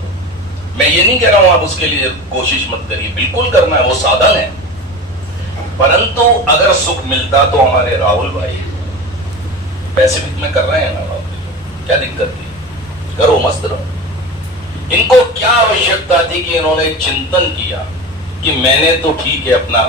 मैं ये नहीं कह रहा हूं आप उसके लिए कोशिश मत करिए, बिल्कुल करना है, वो साधन है, परंतु अगर सुख मिलता तो हमारे राहुल भाई पैसिफिक में कर रहे हैं ना, राहुल, क्या दिक्कत थी? करो, मस्त रहो। इनको क्या आवश्यकता थी कि इन्होंने चिंतन किया कि मैंने तो ठीक है अपना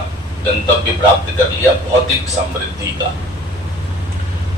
गंतव्य प्राप्त कर लिया भौतिक समृद्धि का,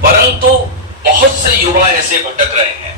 परंतु बहुत से युवा ऐसे भटक रहे हैं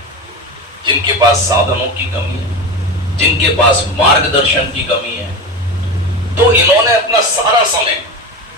जिनके पास साधनों की कमी है, जिनके पास मार्गदर्शन की कमी है। तो इन्होंने अपना सारा समय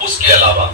उसके अलावा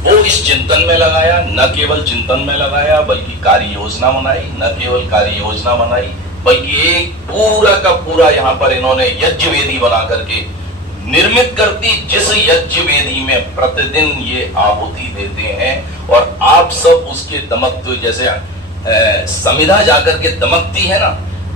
वो इस चिंतन में लगाया, न केवल चिंतन में लगाया बल्कि कार्य योजना बनाई, न केवल कार्य योजना बनाई बल्कि एक पूरा का पूरा यहाँ पर इन्होंने यज्ञ वेदी बना करके निर्मित कर दी, जिस यज्ञ वेदी में प्रतिदिन ये आहुति देते हैं, और आप सब उसके दमकते, जैसे समिधा जाकर के दमकती है ना,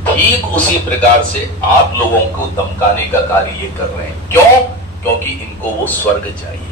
ठीक उसी प्रकार से आप लोगों को दमकाने का कार्य ये कर रहे हैं। क्यों? क्योंकि इनको वो स्वर्ग चाहिए,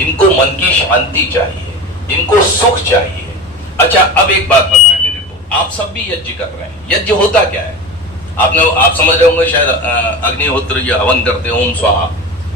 इनको मन की शांति चाहिए, इनको सुख चाहिए। अच्छा, अब एक बात बताएं मेरे को, आप सब भी यज्ञ कर रहे हैं, यज्ञ होता क्या है? आप समझ रहे होंगे शायद, अग्निहोत्र ये हवन करते ओम स्वाहा,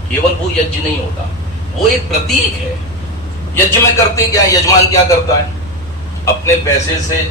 केवल वो यज्ञ नहीं होता, वो एक प्रतीक है। यज्ञ में करते क्या है? यजमान क्या करता है? अपने पैसे से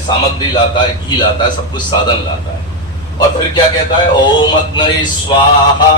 सामग्री लाता है, घी लाता है, सब कुछ साधन लाता है, और फिर क्या कहता है? ओम अग्नये स्वाहा,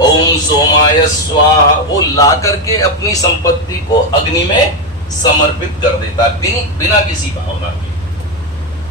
ओम सोमाय स्वाहा। वो ला करके अपनी संपत्ति को अग्नि में समर्पित कर देता है, बिना किसी भावना के।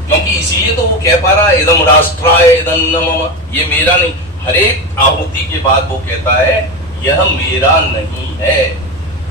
क्योंकि इसीलिए तो वो कह पा रहा है इदम राष्ट्राय इदम न मम, ये मेरा नहीं। हर एक आहुति के बाद वो कहता है यह मेरा नहीं है।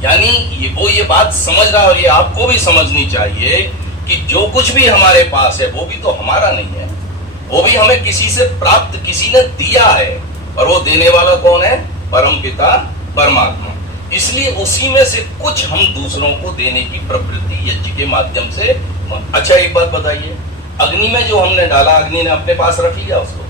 यानी ये बात समझ रहा है, और ये आपको भी समझनी चाहिए कि जो कुछ भी हमारे पास है वो भी तो हमारा नहीं है, वो भी हमें किसी से प्राप्त, किसी ने दिया है, और वो देने वाला कौन है? परम पिता परमात्मा। इसलिए उसी में से कुछ हम दूसरों को देने की प्रवृत्ति यज्ञ के माध्यम से। अच्छा, एक बात बताइए, अग्नि में जो हमने डाला, अग्नि ने अपने पास रख लिया उसको?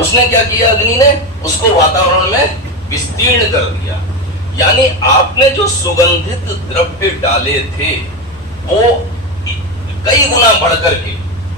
उसने क्या किया? अग्नि ने उसको वातावरण में विस्तीर्ण कर दिया। यानी आपने जो सुगंधित द्रव्य डाले थे वो कई गुना बढ़ करके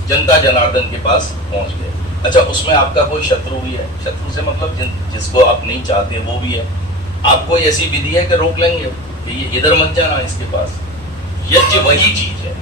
जनता जनार्दन के पास पहुंच गए। अच्छा, उसमें आपका कोई शत्रु भी है? शत्रु से मतलब जिसको आप नहीं चाहते वो भी है। आपको ऐसी विधि है कि रोक लेंगे कि ये इधर मत जाना इसके पास। यज्ञ वही चीज है,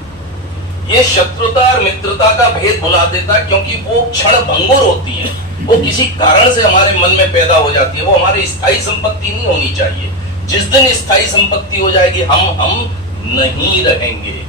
ये शत्रुता और मित्रता का भेद भुला देता है, क्योंकि वो क्षण भंगुर होती है, वो किसी कारण से हमारे मन में पैदा हो जाती है, वो हमारी स्थायी संपत्ति नहीं होनी चाहिए। जिस दिन स्थायी संपत्ति हो जाएगी हम नहीं रहेंगे।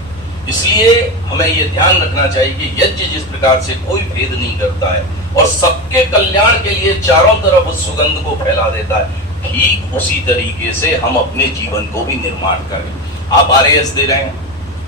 इसलिए हमें ये ध्यान रखना चाहिए कि यज्ञ जिस प्रकार से कोई भेद नहीं करता है और सबके कल्याण के लिए चारों तरफ उस सुगंध को फैला देता है, ठीक उसी तरीके से हम अपने जीवन को भी निर्माण करें। आप आरएएस दे रहे हैं,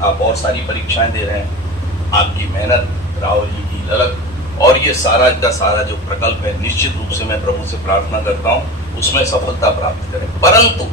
आप और सारी परीक्षाएं दे रहे हैं, आपकी मेहनत, राहुल जी की ललक और ये सारा का सारा जो प्रकल्प है, निश्चित रूप से मैं प्रभु से प्रार्थना करता हूं उसमें सफलता प्राप्त करें। परंतु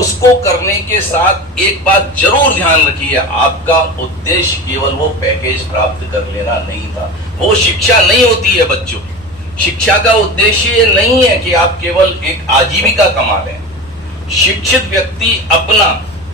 उसको करने के साथ एक बात जरूर ध्यान रखिए, आपका उद्देश्य केवल वो पैकेज प्राप्त कर लेना नहीं था। वो शिक्षा नहीं होती है बच्चों की। शिक्षा का उद्देश्य ये नहीं है कि आप केवल एक आजीविका कमा लें। शिक्षित व्यक्ति अपना,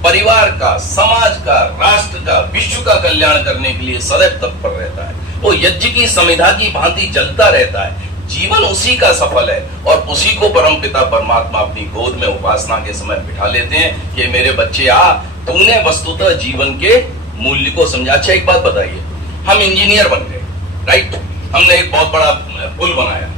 परिवार का, समाज का, राष्ट्र का, विश्व का कल्याण करने के लिए सदैव तत्पर रहता है। वो यज्ञ की समिधा की भांति जलता रहता है। जीवन उसी का सफल है और उसी को परमपिता परमात्मा अपनी गोद में उपासना के समय बिठा लेते हैं कि मेरे बच्चे आ, तुमने वस्तुतः जीवन के मूल्य को समझा। अच्छा, एक बात बताइए, हम इंजीनियर बन गए, राइट, हमने एक बहुत बड़ा पुल बनाया,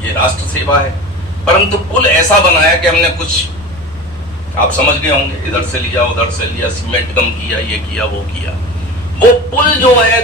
ये राष्ट्र सेवा है, परंतु पुल ऐसा बनाया कि हमने कुछ, आप समझ गए होंगे, इधर से लिया उधर से लिया, सीमेंट कम किया, ये किया वो किया। वो पुल जो है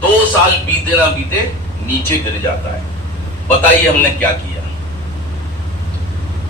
2 साल बीते ना बीते नीचे गिर जाता है। बताइए हमने क्या किया?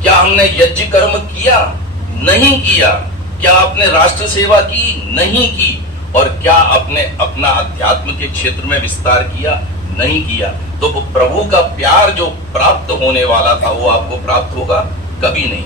क्या हमने यज्ञ कर्म किया? नहीं किया। क्या आपने राष्ट्र सेवा की? नहीं की। और क्या आपने अपना अध्यात्म के क्षेत्र में विस्तार किया? नहीं किया। तो वो प्रभु का प्यार जो प्राप्त होने वाला था वो आपको प्राप्त होगा? कभी नहीं।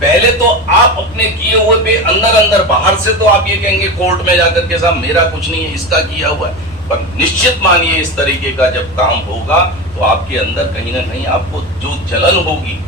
पहले तो आप अपने किए हुए पे अंदर अंदर, बाहर से तो आप ये कहेंगे कोर्ट में जाकर के साहब मेरा कुछ नहीं है, इसका किया हुआ है, पर निश्चित मानिए इस तरीके का जब काम होगा तो आपके अंदर कहीं ना कहीं आपको जो जलन होगी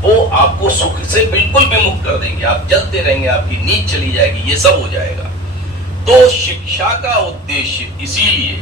वो आपको सुख से बिल्कुल विमुख कर देंगे। आप जलते रहेंगे, आपकी नींद चली जाएगी, ये सब हो जाएगा। तो शिक्षा का उद्देश्य, इसीलिए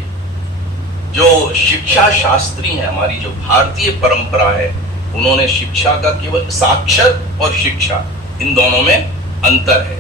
जो शिक्षा शास्त्री है, हमारी जो भारतीय परंपरा है, उन्होंने शिक्षा का केवल साक्षर और शिक्षा, इन दोनों में अंतर है।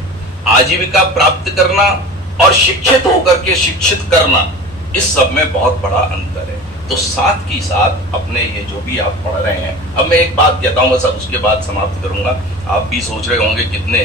आजीविका प्राप्त करना और शिक्षित होकर के शिक्षित करना, इस सब में बहुत बड़ा अंतर है। तो साथ ही साथ अपने ये जो भी आप पढ़ रहे हैं, अब मैं एक बात कहता हूँ बस, अब उसके बाद समाप्त करूंगा। आप भी सोच रहे होंगे कितने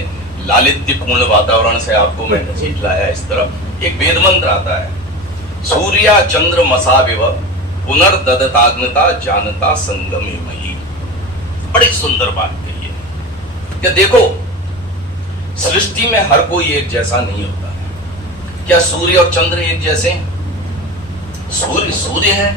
लालित्यपूर्ण वातावरण से आपको मैं घसीट लाया इस तरफ। एक वेद मंत्र आता है, सूर्या चंद्र मसा विव पुनर्ददताग्नता जानता संगमे मही। बड़ी सुंदर बात कही है कि देखो, सृष्टि में हर कोई एक जैसा नहीं होता है। क्या सूर्य और चंद्र एक जैसे हैं? सूर्य सूर्य है,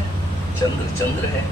चंद्र चंद्र है।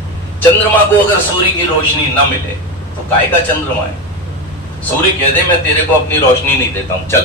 चंद्रमा को अगर सूर्य की रोशनी न मिले तो काय का चंद्रमा है? सूर्य कह दे मैं तेरे को अपनी रोशनी नहीं देता हूं, चल,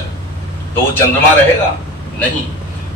तो वो चंद्रमा रहेगा? नहीं।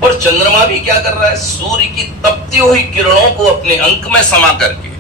और चंद्रमा भी क्या कर रहा है? सूर्य की तपती हुई किरणों को अपने अंक में समा करके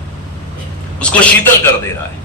उसको शीतल कर दे रहा है,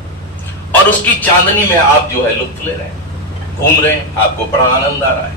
और उसकी चांदनी में आप जो है लुत्फ ले रहे हैं, घूम रहे हैं, आपको बड़ा आनंद आ रहा है।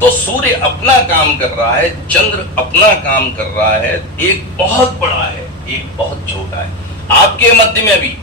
तो सूर्य अपना काम कर रहा है, चंद्र अपना काम कर रहा है। एक बहुत बड़ा है, एक बहुत छोटा है। आपके मध्य में भी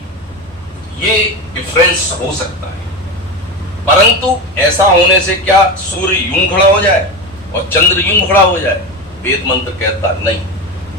ये डिफरेंस हो सकता है, परंतु ऐसा होने से क्या सूर्य यूं खड़ा हो जाए और चंद्र यूं खड़ा हो जाए? वेद मंत्र कहता नहीं,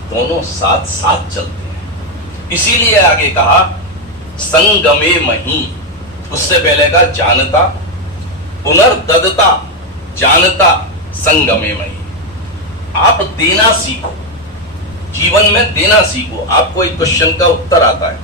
दोनों साथ साथ चलते हैं। इसीलिए आगे कहा संगमे मही, उससे पहले का जानता, पुनर्ददता, जानता, संगमे मही। आप देना सीखो, जीवन में देना सीखो। आपको एक क्वेश्चन का उत्तर आता है,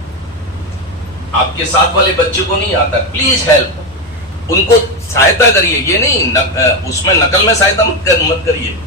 आपके साथ वाले बच्चे को नहीं आता, प्लीज हेल्प, उनको सहायता करिए। ये नहीं उसमें नकल में सहायता मत करिए,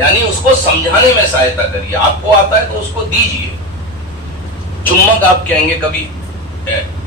यानी उसको समझाने में सहायता करिए। आपको आता है तो उसको दीजिए। चुम्बक आप कहेंगे कभी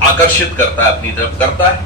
आकर्षित करता है अपनी तरफ, करता है?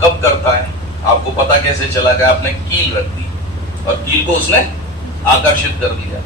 कब करता है? आपको पता कैसे चला गया? आपने कील रख दी और कील को उसने आकर्षित कर दिया,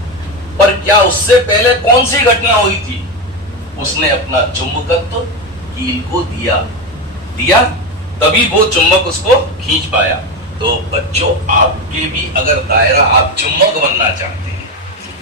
पर क्या उससे पहले कौन सी घटना हुई थी? उसने अपना चुंबकत्व कील को दिया, तभी वो चुंबक उसको खींच पाया। तो बच्चों, आपके भी अगर दायरा, आप चुंबक बनना चाहते हैं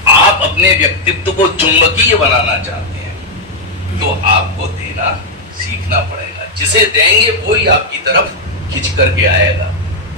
आप अपने व्यक्तित्व को चुंबकीय बनाना चाहते हैं तो आपको देना सीखना पड़ेगा। जिसे देंगे वही आपकी तरफ खिंच करके आएगा।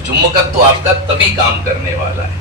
चुंबकत्व तो आपका तभी काम करने वाला है।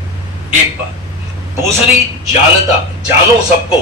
एक बात। दूसरी, जानो सबको।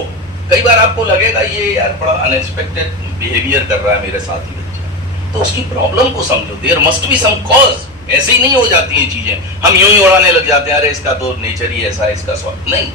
कई बार आपको लगेगा ये यार बड़ा अनएक्सपेक्टेड बिहेवियर कर रहा है मेरे साथी बच्चा, तो उसकी प्रॉब्लम को समझो। There must be some cause. ऐसे ही नहीं हो जाती हैं चीजें, हम यूं ही उड़ाने लग जाते हैं, अरे इसका तो नेचर ही ऐसा है, इसका स्वाद नहीं।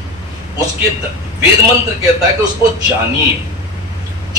उसके वेद मंत्र कहता है कि उसको जानिए।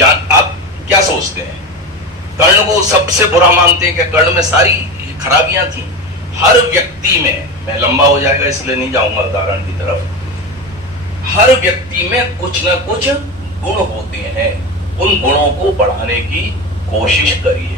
आप क्या सोचते हैं, कर्ण को सबसे बुरा मानते हैं? क्या कर्ण में सारी खराबियां थी? हर व्यक्ति में, मैं लंबा हो जाएगा इसलिए नहीं जाऊंगा उदाहरण की तरफ, हर व्यक्ति में कुछ ना कुछ गुण होते हैं। उन गुणों को बढ़ाने की कोशिश करिए,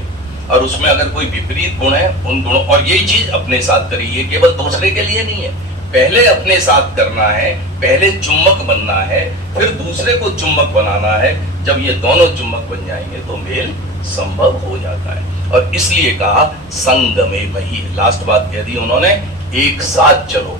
और उसमें अगर कोई विपरीत गुण है उन गुणों, और यही चीज अपने साथ करिए। केवल दूसरे के लिए नहीं है, पहले अपने साथ करना है, पहले चुंबक बनना है, फिर दूसरे को चुंबक बनाना है। जब ये दोनों चुंबक बन जाएंगे तो मेल संभव हो जाता है। और इसलिए कहा संगमे मही। लास्ट बात कह दी उन्होंने, एक साथ चलो।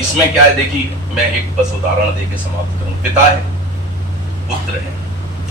इसमें क्या है देखिए, मैं एक बस उदाहरण देके समाप्त करूं। पिता है, पुत्र है,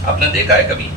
आपने देखा है कभी?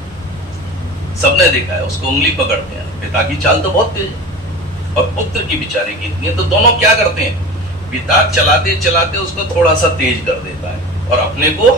सबने देखा है, उसको उंगली पकड़ते हैं। पिता की चाल तो बहुत तेज है और पुत्र की बेचारे की इतनी है, तो दोनों क्या करते हैं? पिता चलाते चलाते उसको थोड़ा सा तेज कर देता है और अपने को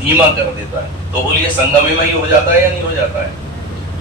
धीमा कर देता है। तो बोलिए संगमे में ही हो जाता है या नहीं हो जाता है?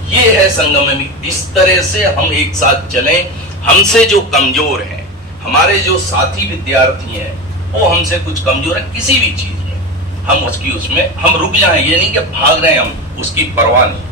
ये है संगमे में। इस तरह से हम एक साथ चलें। हमसे जो कमजोर हैं, हमारे जो साथी विद्यार्थी हैं, वो हमसे कुछ कमजोर है किसी भी चीज में, हम उसकी उसमें हम रुक जाएं। ये नहीं कि भाग रहे हैं हम, उसकी परवाह नहीं।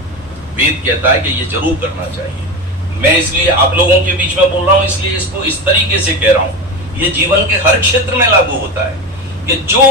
वेद कहता है कि ये जरूर करना चाहिए। मैं इसलिए आप लोगों के बीच में बोल रहा हूं, इसलिए इसको इस तरीके से कह रहा हूं। ये जीवन के हर क्षेत्र में लागू होता है कि जो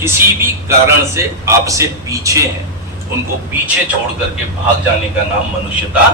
किसी भी कारण से आपसे पीछे हैं, उनको पीछे छोड़ करके भाग जाने का नाम मनुष्यता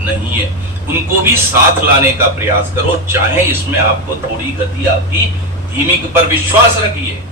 नहीं है। उनको भी साथ लाने का प्रयास करो, चाहे इसमें आपको थोड़ी गति आपकी धीमी, पर विश्वास रखिए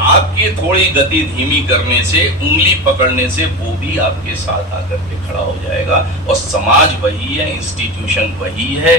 आपकी थोड़ी गति धीमी करने से, उंगली पकड़ने से वो भी आपके साथ आकर के खड़ा हो जाएगा। और समाज वही है, इंस्टीट्यूशन वही है,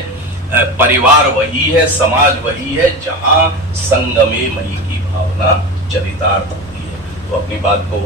परिवार वही है, समाज वही है जहां संगमे मही की भावना चरितार्थ होती है। तो अपनी बात को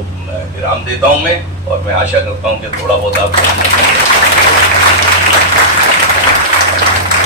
विराम देता हूं मैं, और मैं आशा करता हूं कि थोड़ा बहुत आप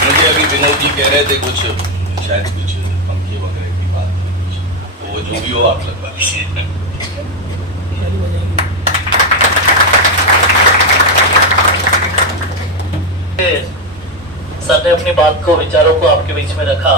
मुझे अभी विनोद जी कह रहे थे कुछ, शायद कुछ पंखे वगैरह की बात, तो वो जो भी हो आप लगवा लीजिए। सर ने अपनी बात को, विचारों को आपके बीच में रखा।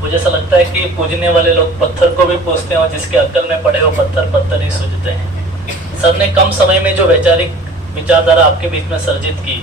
मुझे ऐसा लगता है कि पूजने वाले लोग पत्थर को भी पूजते हैं और जिसके अक्ल में पड़े हो पत्थर पत्थर ही सूझते हैं। सर ने कम समय में जो वैचारिक विचारधारा आपके बीच में सर्जित की,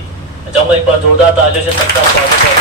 मैं चाहूंगा एक बार जोरदार तालियों से सबका स्वागत है।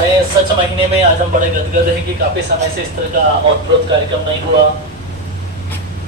मैं सच महीने में आज हम बड़े गदगद हैं कि काफी समय से इस तरह का औतप्रोत कार्यक्रम नहीं हुआ।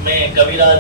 मैं कविराज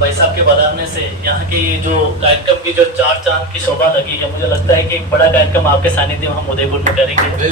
भाई साहब के बधाने से यहाँ की जो कार्यक्रम की जो चार चांद की शोभा लगी है, मुझे लगता है कि एक बड़ा कार्यक्रम आपके सानिध्य में हम उदयपुर में करेंगे।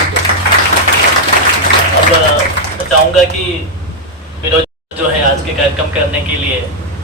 अब चाहूंगा कि विनोद जो है आज के कार्यक्रम करने के लिए,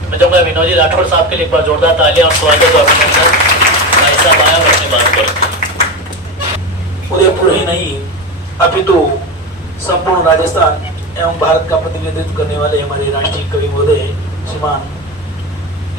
मैं चाहूंगा विनोद जी राठौड़ साहब के लिए एक बार जोरदार तालियां और स्वागत और अभिनंदन। भाई साहब आया और अपनी बात करो। उदयपुर ही नहीं अपितु संपूर्ण राजस्थान एवं भारत का प्रतिनिधित्व करने वाले हमारे राष्ट्रीय कवि महोदय श्रीमान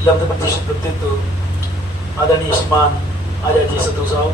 लब्ध प्रतिष्ठित व्यक्तित्व आदरणीय श्रीमान आचार्य जी सतु साहब,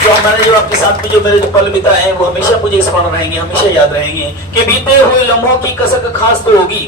जो आपके साथ में जो मेरे जो पल बिताए हैं वो हमेशा मुझे स्मरण रहेंगे, हमेशा याद रहेंगे कि बीते हुए लम्हों की कसक खास तो होगी,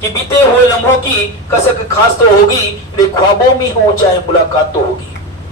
कि बीते हुए लम्हों की कसक खास तो होगी, वे ख्वाबों में हो चाहे मुलाकात तो होगी,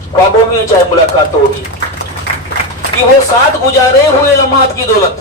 ख्वाबों में हो चाहे मुलाकात तो होगी। कि वो साथ गुजारे हुए लम्हात की दौलत,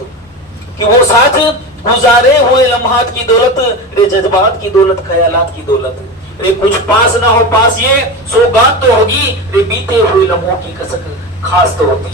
कि वो साथ गुजारे हुए लम्हात की दौलत, रे जज्बात की दौलत, ख्यालात की दौलत, रे कुछ पास ना हो पास ये सौगात तो होगी, रे बीते हुए लम्हों की कसक खास तो होगी।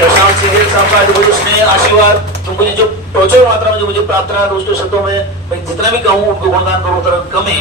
प्रशांत सिंह साहब का जो स्नेह आशीर्वाद तो मुझे जो प्रचुर मात्रा में जो मुझे प्राप्त रहा, उसके शब्दों में मैं जितना भी कहूँ उनको गुणगान करूँ उतना कम है।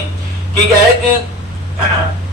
कि क्या है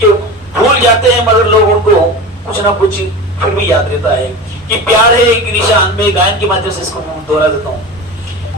कि भूल जाते हैं मगर लोग उनको कुछ ना कुछ फिर भी याद रहता है। कि प्यार है एक निशान, में गायन के माध्यम से इसको दोहरा देता हूँ।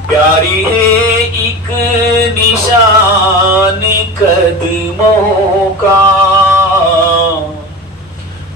प्यारी है एक निशान कदमों का,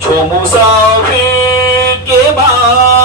जो मुसाफिर के बाद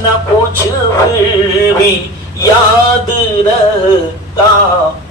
ना कुछ फिर भी याद रहता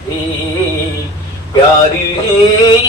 है। प्यार है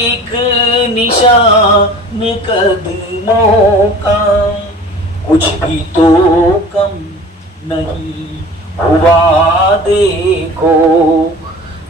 एक निशान कदमों का, कुछ भी तो कम नहीं हुआ देखो।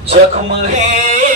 जख्म है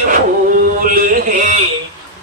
फूल है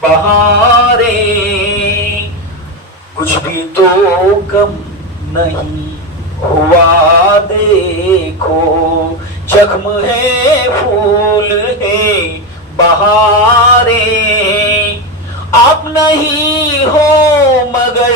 बहारे, कुछ भी तो कम नहीं हुआ देखो। जख्म है फूल है बहारे, आप नहीं हो मगर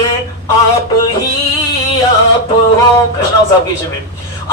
आप ही आप हो। कृष्णा साहब की शिविर,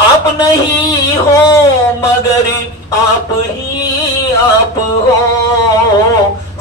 आप नहीं हो मगर आप ही आप हो।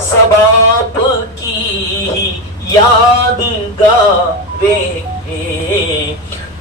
सब आप की ही यादगारे,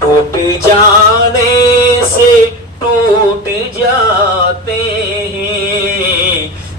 टूट जाने से टूट जाते हैं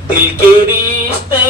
दिल के रिश्ते,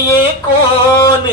ये कौन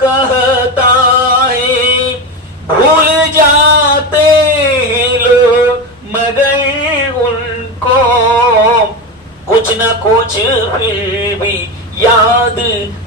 कहता है। भूल जाते हैं लोग मगर उनको कुछ ना कुछ फिर भी याद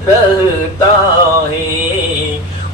रहता है।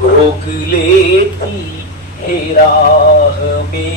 रोक लेती है राह में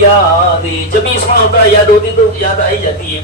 यादें, जब भी इसमें होता है याद होती तो याद आई जाती है।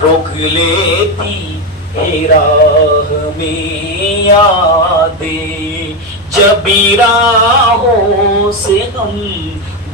रोक लेती है राह में यादें, जब भी राहों से हम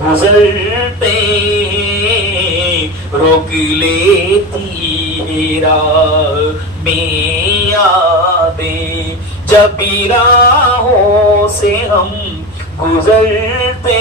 गुजरते हैं। रोक लेती है राह में यादें, जब भी राहों से हम गुजरते।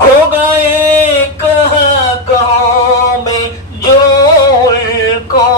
खो गए कहाँ में जो उनको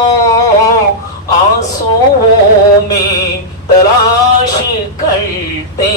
आंसुओं में तलाश करते।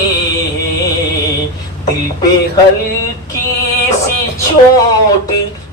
दिल पे हल्की सी चोट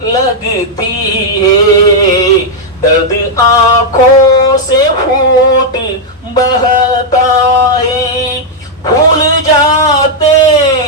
लगती है, दर्द आंखों से फूट बहता है। भूल जाते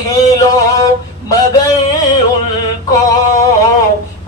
हैं लोग मगर उनको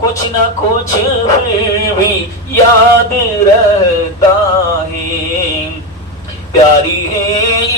कुछ न कुछ फिर भी याद रहता है। प्यारी है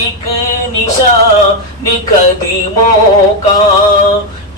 एक निशान कदमों का,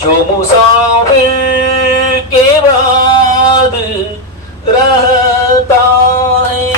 जो मुसाफिर के बाद रहता है।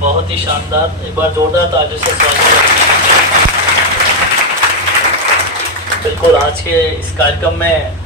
बहुत ही शानदार, एक बार जोरदार तालियों से स्वागत। बिल्कुल, आज के इस कार्यक्रम में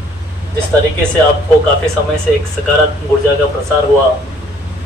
जिस तरीके से आपको काफ़ी समय से एक सकारात्मक ऊर्जा का प्रसार हुआ,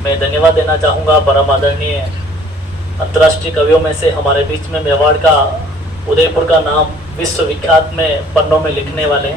मैं धन्यवाद देना चाहूँगा। परम आदरणीय अंतर्राष्ट्रीय कवियों में से हमारे बीच में मेवाड़ का, उदयपुर का नाम विश्वविख्यात में पन्नों में लिखने वाले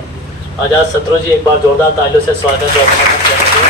आजाद शत्रु जी, एक बार जोरदार तालियों से स्वागत और अभिनंदन करेंगे।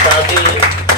साथ ही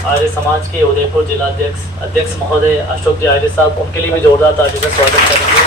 आर्य समाज के उदयपुर जिलाध्यक्ष अध्यक्ष महोदय अशोक जी आर्य साहब, उनके लिए भी जोरदार तालियों से स्वागत करेंगे।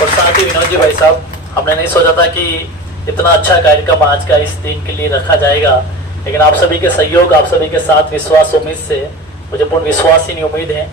और साथ ही विनोद जी भाई साहब, हमने नहीं सोचा था कि इतना अच्छा कार्यक्रम आज का इस दिन के लिए रखा जाएगा, लेकिन आप सभी के सहयोग, आप सभी के साथ विश्वास उम्मीद से, मुझे पूर्ण विश्वास ही नहीं उम्मीद है,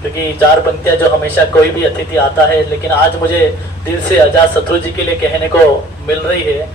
क्योंकि चार पंक्तियाँ जो हमेशा कोई भी अतिथि आता है, लेकिन आज मुझे दिल से आजाद शत्रु जी के लिए कहने को मिल रही है।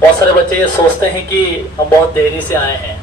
बहुत सारे बच्चे ये सोचते हैं कि हम बहुत देरी से आए हैं,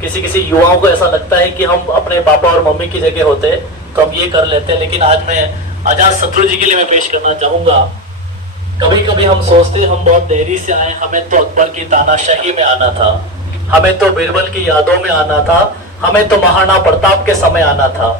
किसी युवाओं को ऐसा लगता है कि हम अपने पापा और मम्मी की जगह होते तो हम ये कर लेते हैं, लेकिन आज मैं आजाद शत्रु जी के लिए मैं पेश करना चाहूँगा। कभी कभी हम सोचते हम बहुत देरी से आए, हमें तो अकबर की तानाशाही में आना था, हमें तो बीरबल की यादों में आना था, हमें तो महाराणा प्रताप के समय आना था।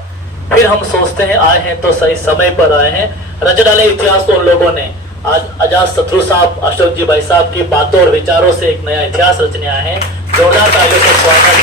फिर हम सोचते हैं आए हैं तो सही समय पर आए हैं। रच डाले इतिहास तो उन लोगों ने। आज आजाद शत्रु साहब, अशोक जी भाई साहब की बातों और विचारों से एक नया इतिहास रचने आए हैं। जोरदार तालियों से स्वागत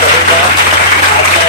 करूंगा। आपने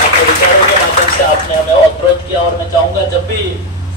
अपने विचारों के माध्यम से आपने हमें अवरोध किया, और मैं चाहूंगा जब भी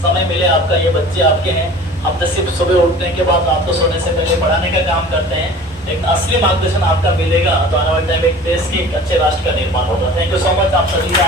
समय मिले, आपका ये बच्चे आपके हैं, हम तो सिर्फ सुबह उठने के बाद आपको सोने से पहले पढ़ाने का काम करते हैं, लेकिन असली मार्गदर्शन आपका मिलेगा तो आने वाले टाइम एक देश के एक अच्छे राष्ट्र का निर्माण होगा। थैंक यू सो मच आप सभी का।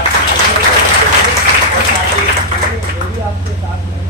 आपके साथ में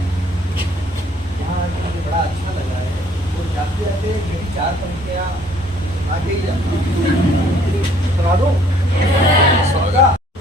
यहाँ आके मुझे बड़ा अच्छा लगा है। और जाते जाते मेरी चार पंक्तियाँ आगे ही सुना दो।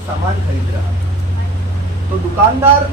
सामान खरीद रहा था, तो दुकानदार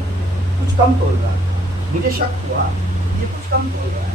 कुछ कम तोल रहा है। मुझे शक हुआ ये कुछ कम तोल रहा है,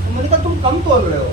तो मैंने कहा तुम कम तोल रहे हो।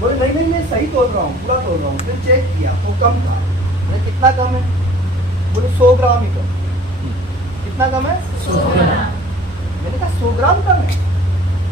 बोले नहीं नहीं मैं सही तोल रहा हूँ, पूरा तोल रहा हूँ। फिर चेक किया वो कम था। मैंने कितना कम है? बोले 100 ग्राम ही कम। कितना कम है? 100 ग्राम। मैंने कहा 100 ग्राम कम है?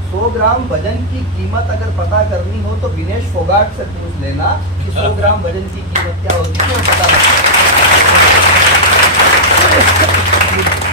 100 ग्राम वजन की कीमत अगर पता करनी हो तो विनेश फोगाट से पूछ लेना कि 100 ग्राम वजन की कीमत क्या होती है, पता नहीं।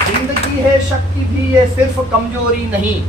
जिंदगी है शक्ति भी ये सिर्फ कमजोरी नहीं,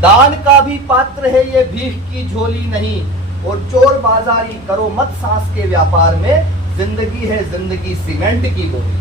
दान का भी पात्र है ये भीख की झोली नहीं। और चोर बाजारी करो मत सांस के व्यापार में, जिंदगी है जिंदगी सीमेंट की गोली।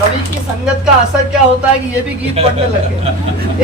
कवि की संगत का असर क्या होता है कि ये भी गीत पढ़ने लगे।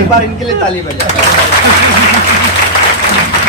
एक बार इनके लिए ताली बजा।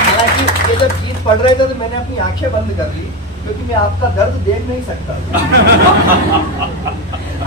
हालांकि ये जब गीत पढ़ रहे थे तो मैंने अपनी आंखें बंद कर ली क्योंकि मैं आपका दर्द देख नहीं सकता।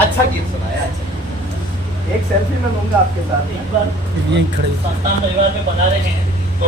अच्छा गीत सुनाया, अच्छा। एक सेल्फी मैं लूंगा आपके साथ। एक बार यहीं खड़े संतान परिवार में बना रहे हैं तो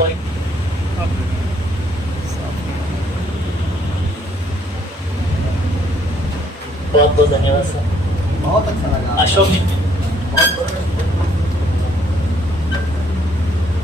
बहुत बहुत धन्यवाद सर। बहुत अच्छा लगा। अशोक जी बहुत बहुत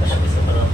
अशोक जी से बड़ा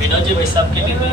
विनोद जी भाई साहब के लिए भी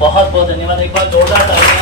बहुत बहुत धन्यवाद। एक बार जोरदार तालियां।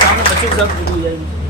सामने बच्चों के साथ वीडियो जाएंगे।